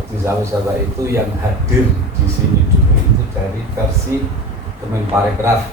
desa wisata itu yang hadir di sini dulu itu dari versi Kemenparekraf,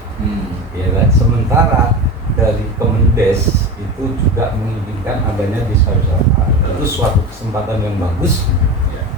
ya kan? Sementara dari Kemendes itu juga menginginkan adanya desa wisata. Itu suatu kesempatan yang bagus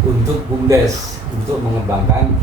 untuk BUMDes untuk mengembangkan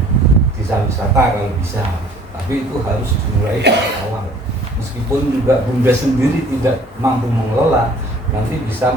desa wisata kalau bisa. Tapi itu harus dimulai dari awal. Meskipun juga BUMDes sendiri tidak mampu mengelola, nanti bisa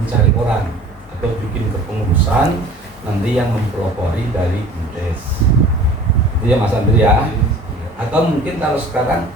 mencari orang atau bikin kepengurusan nanti yang mempelopori dari BUMDes. Itu ya Mas Andri ya. Atau mungkin kalau sekarang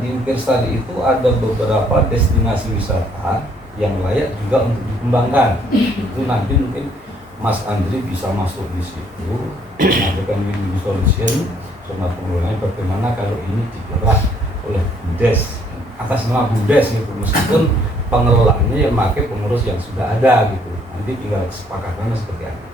di Ukirsari itu ada beberapa destinasi wisata yang layak juga untuk dikembangkan. Itu nanti mungkin Mas Andri bisa masuk di situ, melakukan win-win solution sama pengelolanya bagaimana kalau ini dikelola oleh BUMDes atas nama BUMDes gitu, meskipun pengelolaannya yang pakai pengurus yang sudah ada gitu, nanti tinggal kesepakatannya seperti apa.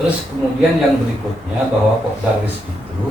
Terus kemudian yang berikutnya bahwa Pokdarwis itu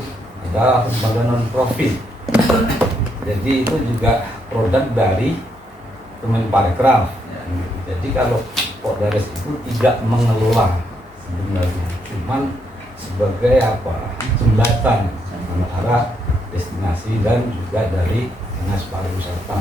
adalah lembaga non-profit, jadi itu juga produk dari Kemenparekraf. Jadi kalau Pokdarwis itu tidak mengelola sebenarnya, cuman sebagai apa, jembatan antara destinasi dan juga dari dinas pariwisata.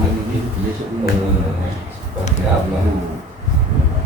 Sebagai apa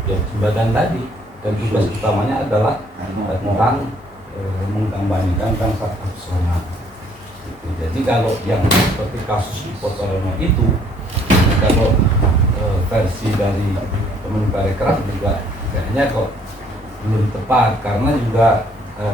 ya, jembatan tadi, dan tugas utamanya adalah orang mengkampanyekan konsep pesona. Jadi kalau yang seperti kasus di Potorono itu, kalau versi dari Kemenparekraf juga kayaknya kok belum tepat, karena juga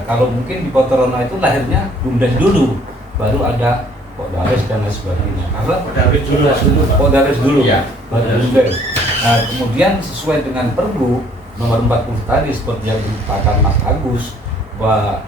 kalau mungkin di Potorono itu lahirnya BUMDes dulu, baru ada Pokdarwis dan lain sebagainya. Karena Pokdarwis dulu, ya, baru BUMDes. Nah, kemudian sesuai dengan Perbu nomor 40 tadi seperti yang dikatakan Mas Agus, bahwa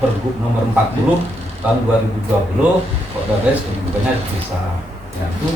Pergub nomor 40 tahun 2020 Pokdarwis kemudiannya bisa itu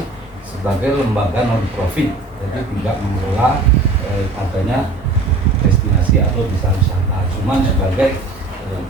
sebagai lembaga non profit, jadi tidak mengelola adanya destinasi atau desa wisata, cuman sebagai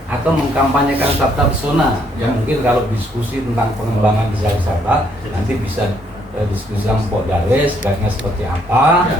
atau mengkampanyekan sabta pesona yang mungkin kalau diskusi tentang pengembangan desa wisata nanti bisa diskusi sama Pokdarwis baiknya seperti apa,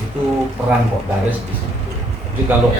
itu peran Pokdarwis di situ. Jadi kalau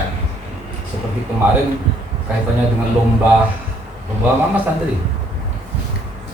seperti kemarin kaitannya dengan lomba apa Mas Andri?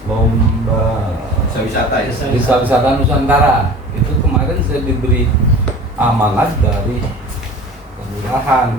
Lomba desa wisata Nusantara itu kemarin saya diberi amanat dari kelurahan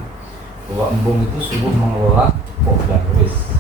bahwa Embung itu sungguh mengelola Pokdarwis.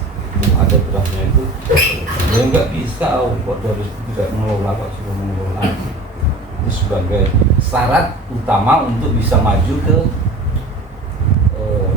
Ada draftnya itu, ya nggak bisa Pokdarwis itu tidak mengelola, kok sudah mengelola. Ini sebagai syarat utama untuk bisa maju ke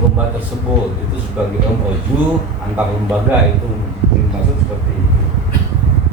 lomba tersebut, itu sebagai MOU antar lembaga, itu dimaksud seperti itu.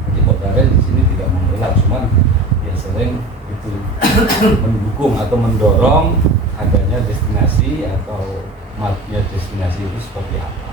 Jadi Pokdarwis di sini tidak mengelola, cuman ya sering itu mendukung atau mendorong adanya destinasi atau majunya destinasi itu seperti apa.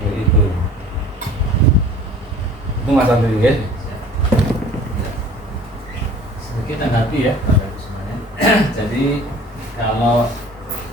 Ya, itu Mas Andri ya. Sedikit tanggapi ya Bapak Ibu semuanya. Jadi kalau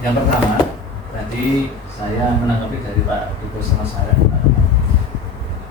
yang pertama tadi saya menanggapi dari Pak Ibu sama saya,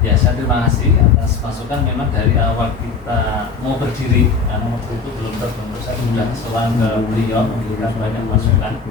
Ya, saya terima kasih atas masukan. Memang dari awal kita mau berdiri, karena waktu itu belum terbentuk, saya sudah selang ke beliau memberikan banyak masukan.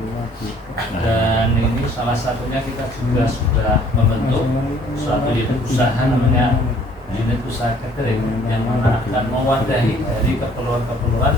Dan ini salah satunya kita juga sudah membentuk suatu unit usaha namanya unit usaha catering yang mana akan mewadahi dari keperluan-keperluan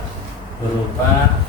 berupa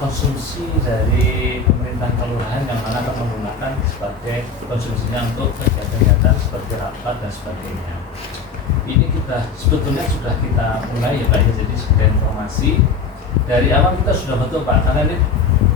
konsumsi dari pemerintah kelurahan yang mana akan menggunakan sebagai konsumsinya untuk kegiatan-kegiatan seperti rapat dan sebagainya. Ini kita sebetulnya sudah kita mulai ya Pak ya, jadi sebagai informasi dari awal kita sudah betul Pak, karena ini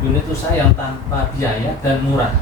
unit usaha yang tanpa biaya dan murah.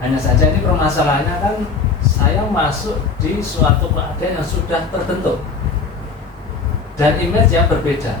Hanya saja ini permasalahannya kan saya masuk di suatu keadaan yang sudah terbentuk dan image yang berbeda.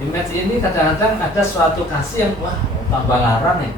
Image ini kadang-kadang ada suatu kasih yang wah tambah larang nih.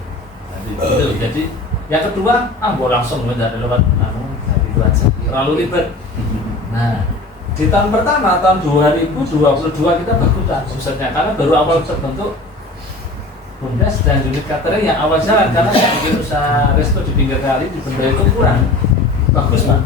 Jadi yang kedua, langsung dari lewat dari itu aja. Terlalu ribet. Nah, di tahun pertama tahun 2022 kita bagus omsetnya karena baru awal terbentuk Bumdes dan unit catering yang awal jalan karena yang bikin usaha resto di pinggir kali di Benda itu kurang bagus Pak.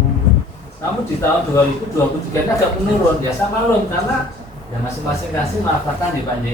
Namun di tahun 2023 ini agak menurun ya sama maklum karena ya masing-masing kasih manfaatan di Pak J.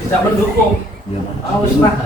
Bisa mendukung. Harus lah.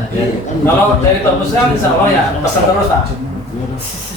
Kalau dari pengusaha insya Allah ya pesan terus Pak.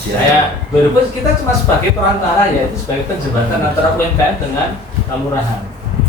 Saya berpikir kita cuma sebagai perantara ya itu sebagai penjembatan antara UMKM dengan kelurahan.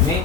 Ini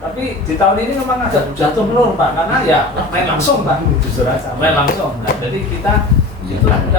tapi di tahun ini memang agak jatuh menurun Pak karena ya main langsung Pak justru aja main langsung. Nah, jadi kita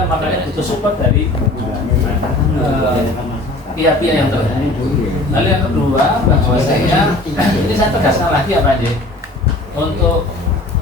makanya butuh support dari pihak-pihak yang terkait. Lalu yang kedua bahwasanya ini saya tegaskan lagi ya Pak J. Untuk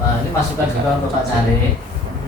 ini masukan juga untuk Pak Cari.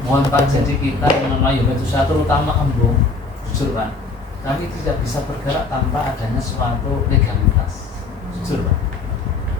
Mohon Pak, jadi kita yang namanya unit usaha terutama embung, jujur Pak, kami tidak bisa bergerak tanpa adanya suatu legalitas. Jujur Pak.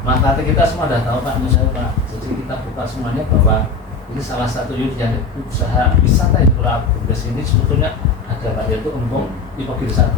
Manfaatnya kita semua sudah tahu Pak, menurut saya Pak. Jadi kita buka semuanya bahwa ini salah satu unit yang usaha wisata di Pulau Bumdes ini sebetulnya ada Pak, yaitu embung Ipogir 1.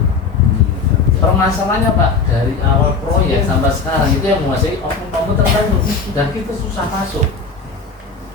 Permasalahannya Pak, dari awal proyek sampai sekarang itu yang menguasai oknum-oknum tertentu dan kita susah masuk.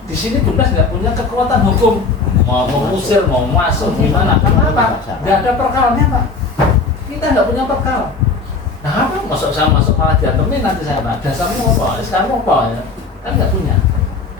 Di sini Bumdes nggak punya kekuatan hukum mau mengusir, mau masuk gimana? Kenapa? Nggak ada perkalnya Pak. Kita nggak punya perkal. Nah apa? Masuk malah diantemin nanti saya Pak. Dasarnya apa? Sekarang apa ya? Kan nggak punya.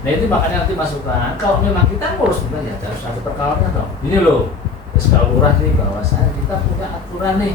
Nah ini makanya nanti masukan. Kalau memang kita ngurus Bumdes ya harus ada perkalnya dong. Ini loh, kalau lurah nih bahwasanya kita punya aturan nih.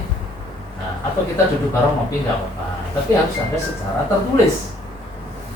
Nah, atau kita duduk bareng ngopi nggak apa-apa, tapi harus ada secara tertulis.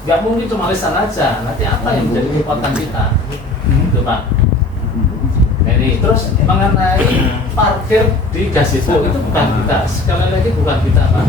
Nggak mungkin cuma lisan aja. Nanti apa yang menjadi kekuatan kita? Itu Pak. Jadi terus mengenai parkir di gazebo itu bukan kita. Sekali lagi bukan kita Pak.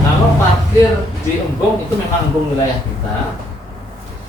Kalau parkir di embung itu memang embung wilayah kita.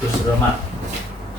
Justru Pak.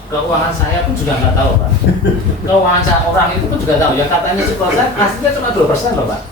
Keuangan saya pun juga nggak tahu Pak. Keuangan saya orang itu pun juga tahu. Ya katanya 10%, aslinya cuma 2% loh Pak.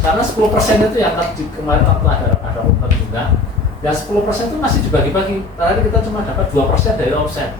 Karena 10% itu yang kemarin waktu ada open juga, dan 10% itu masih dibagi-bagi. Tadi kita cuma dapat 2% dari omset.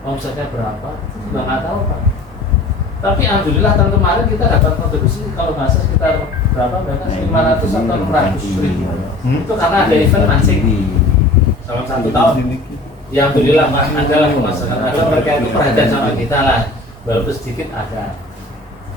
Omsetnya berapa? Juga nggak tahu Pak. Tapi alhamdulillah tahun kemarin kita dapat kontribusi kalau nggak salah sekitar berapa? Berapa? 500 atau 600 ribu. Itu karena ada event mancing dalam 1 tahun. Ya alhamdulillah Pak, adalah masyarakat mereka itu perhatian sama kita lah, walaupun sedikit ada.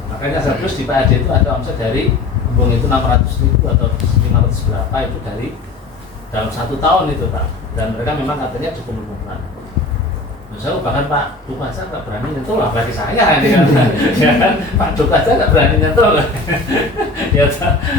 Makanya terus di PAD itu ada omset dari embung itu 600.000 atau 500 berapa itu dari dalam 1 tahun itu Pak, dan mereka memang katanya cukup mengumpulkan. Saya bahkan Pak Duk aja nggak berani nyentuh lah bagi saya ini kan, ya kan Pak Duk aja nggak berani nyentuh lah. Ya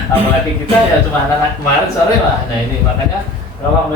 apalagi kita ya cuma anak kemarin sore Pak. Nah ini makanya kalau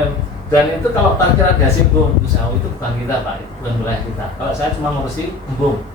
dan itu kalau parkiran gazebo usaha itu bukan kita Pak, itu bukan wilayah kita. Kalau saya cuma ngurusi embung,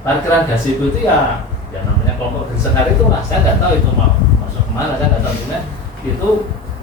parkiran gazebo itu ya namanya kelompok Gersekar itu lah, saya nggak tahu itu mau masuk kemana, saya nggak tahu gimana. Itu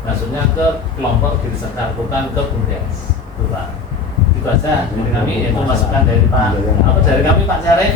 maksudnya ke kelompok Gersekar, bukan ke Bumdes, itu Pak. Itu aja dari kami, itu masukan dari dari kami Pak Cari.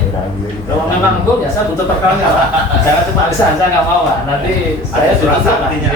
Kalau memang embung ya saya butuh perkalnya Pak. Jangan cuma lisan, saya nggak mau Pak. Nanti saya surat saktinya,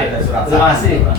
terima kasih Pak.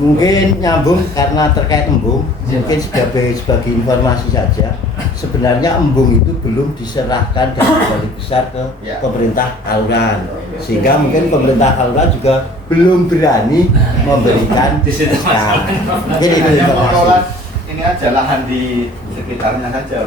Mungkin nyambung karena terkait embung, mungkin sebagai informasi saja. Sebenarnya embung itu belum diserahkan dari kembali besar ke pemerintah Kalurahan, sehingga mungkin pemerintah Kalurahan juga belum berani memberikan diserahkan. Mungkin itu informasi. Ini aja lahan di sekitarnya saja.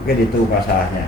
Mungkin itu masalahnya.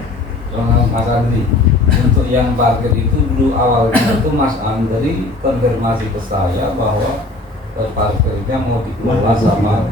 Mas Andri, untuk yang parkir itu dulu awalnya itu Mas Andri konfirmasi ke saya bahwa parkirnya mau dikelola sama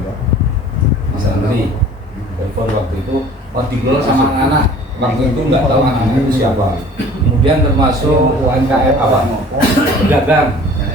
Mas Andri. Telepon waktu itu mau dikelola sama anak-anak. Waktu itu nggak tahu anak-anak itu siapa. Kemudian termasuk UMKM apa? Pedagang.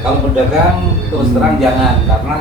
Kalau pedagang terus terang jangan, karena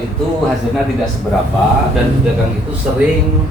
itu hasilnya tidak seberapa, dan pedagang itu sering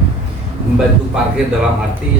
membantu parkir dalam arti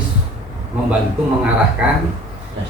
membantu mengarahkan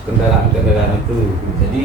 kendaraan-kendaraan itu. Jadi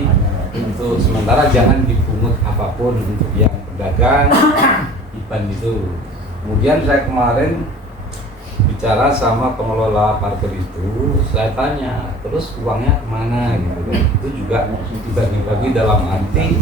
untuk sementara jangan dipungut apapun untuk yang pedagang IBAN itu. Kemudian saya kemarin bicara sama pengelola parkir itu, saya tanya terus uangnya kemana gitu. Itu juga dibagi-bagi dalam arti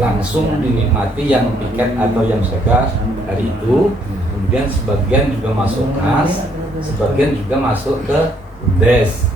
langsung dinikmati yang tiket atau yang sewa hari itu. Kemudian sebagian juga masuk kas, sebagian juga masuk ke BUMDes.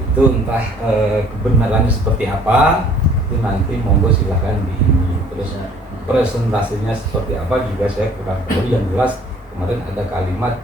Itu entah kebenarannya seperti apa, itu nanti monggo silahkan di ini. Terus presentasinya seperti apa juga saya kurang tahu. Yang jelas kemarin ada kalimat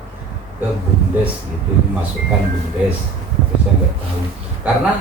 ke BUMDes gitu, dimasukkan BUMDes, tapi saya nggak tahu. Karena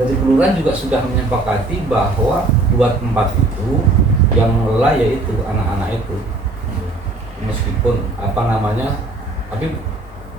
dari kelurahan juga sudah menyepakati bahwa dua tempat itu yang mengelola yaitu anak-anak itu, meskipun tapi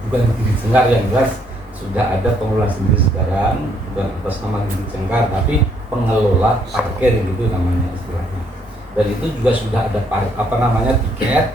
bukan Giri Cengkar, yang jelas sudah ada pengelola sendiri sekarang, bukan atas nama Giri Cengkar, tapi pengelola parkir gitu namanya istilahnya. Dan itu juga sudah ada tiket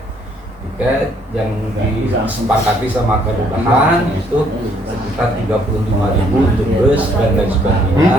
yang disepakati sama kelurahan itu sekitar 35.000 untuk bus dan lain sebagainya.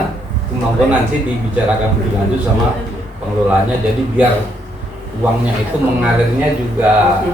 Monggo nanti dibicarakan lebih lanjut sama pengelolanya, jadi biar uangnya itu mengalirnya juga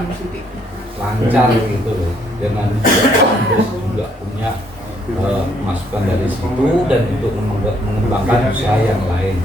lancar gitu loh. Dan nanti juga punya masukan dari situ dan untuk mengembangkan usaha yang lain.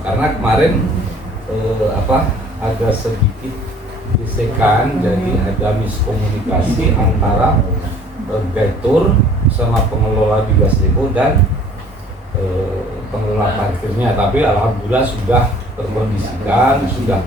Karena kemarin ada sedikit gesekan, jadi ada miskomunikasi antara Gatur sama pengelola Bigas Depo dan pengelola parkirnya. Tapi alhamdulillah sudah terkondisikan, sudah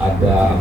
ada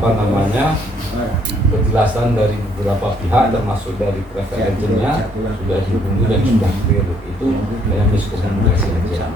penjelasan dari beberapa pihak termasuk dari travel agentnya sudah dihubungi dan sudah clear. Itu hanya miskomunikasi aja.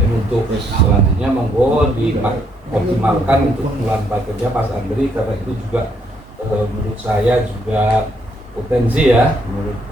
Dan untuk selanjutnya monggo dioptimalkan untuk pengelolaan parkirnya Mas Andri, karena itu juga menurut saya juga potensi ya,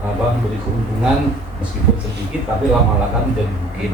memberi keuntungan meskipun sedikit tapi lama-lama menjadi bukit.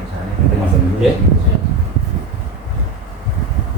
Mas Andri ya.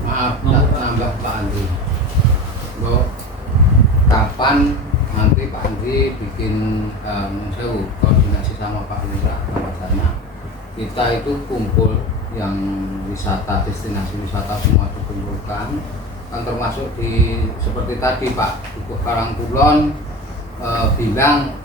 Maaf, nambah Pak Andri. Kapan nanti Pak Andri bikin koordinasi sama Pak Lurah bahwasanya kita itu kumpul yang wisata, destinasi wisata semua dikumpulkan, kan termasuk di seperti tadi Pak Dukuh Karangkulon bilang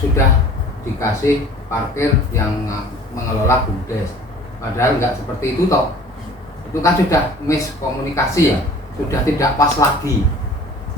sudah dikasih parkir yang mengelola BUMDes, padahal nggak seperti itu toh. Itu kan sudah miskomunikasi ya, sudah tidak pas lagi.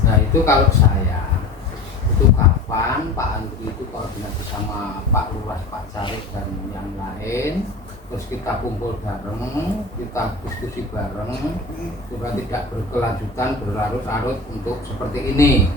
Nah itu kalau saya itu kapan Pak Andri itu koordinasi sama Pak Lurah, Pak Carik dan yang lain, terus kita kumpul bareng, kita diskusi bareng supaya tidak berkelanjutan berlarut-larut untuk seperti ini.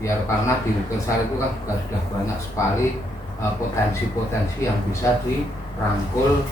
Biar karena di Kersar itu kan sudah banyak sekali potensi-potensi yang bisa dirangkul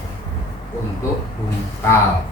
untuk bungkal.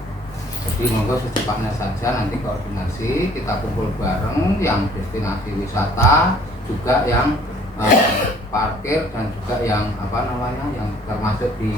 Jadi monggo secepatnya saja nanti koordinasi, kita kumpul bareng yang destinasi wisata, juga yang parkir dan juga yang yang termasuk di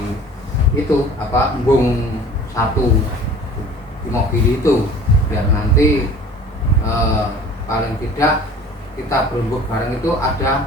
itu embung satu di mobil itu, biar nanti paling tidak kita berembuk bareng itu ada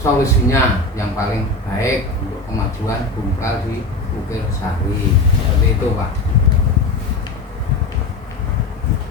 solusinya yang paling baik untuk kemajuan bungkal di Bukit Sari. Seperti itu Pak.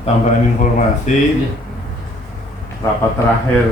Tambahan informasi, rapat terakhir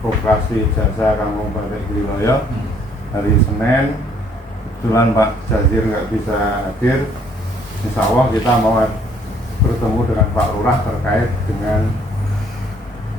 Koperasi Jasa Kampung Batik Griwoyo hari Senin, kebetulan Pak Jazir nggak bisa hadir. Insya Allah kita mau bertemu dengan Pak Lurah terkait dengan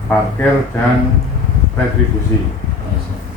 parkir dan retribusi.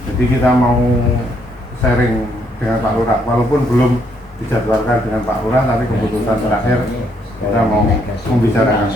Jadi kita mau sharing dengan Pak Lurah, walaupun belum dijadwalkan dengan Pak Lurah, tapi keputusan terakhir kita mau membicarakan.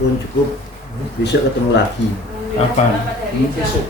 pun cukup. Besok ketemu lagi. Kapan? Besok.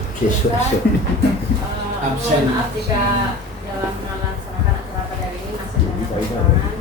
Mohon maaf jika dalam melaksanakan acara pada hari ini masih banyak kekurangan.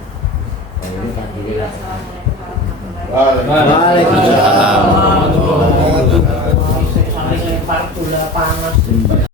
Kami akhiri. Wassalamualaikum warahmatullahi wabarakatuh. Waalaikumsalam.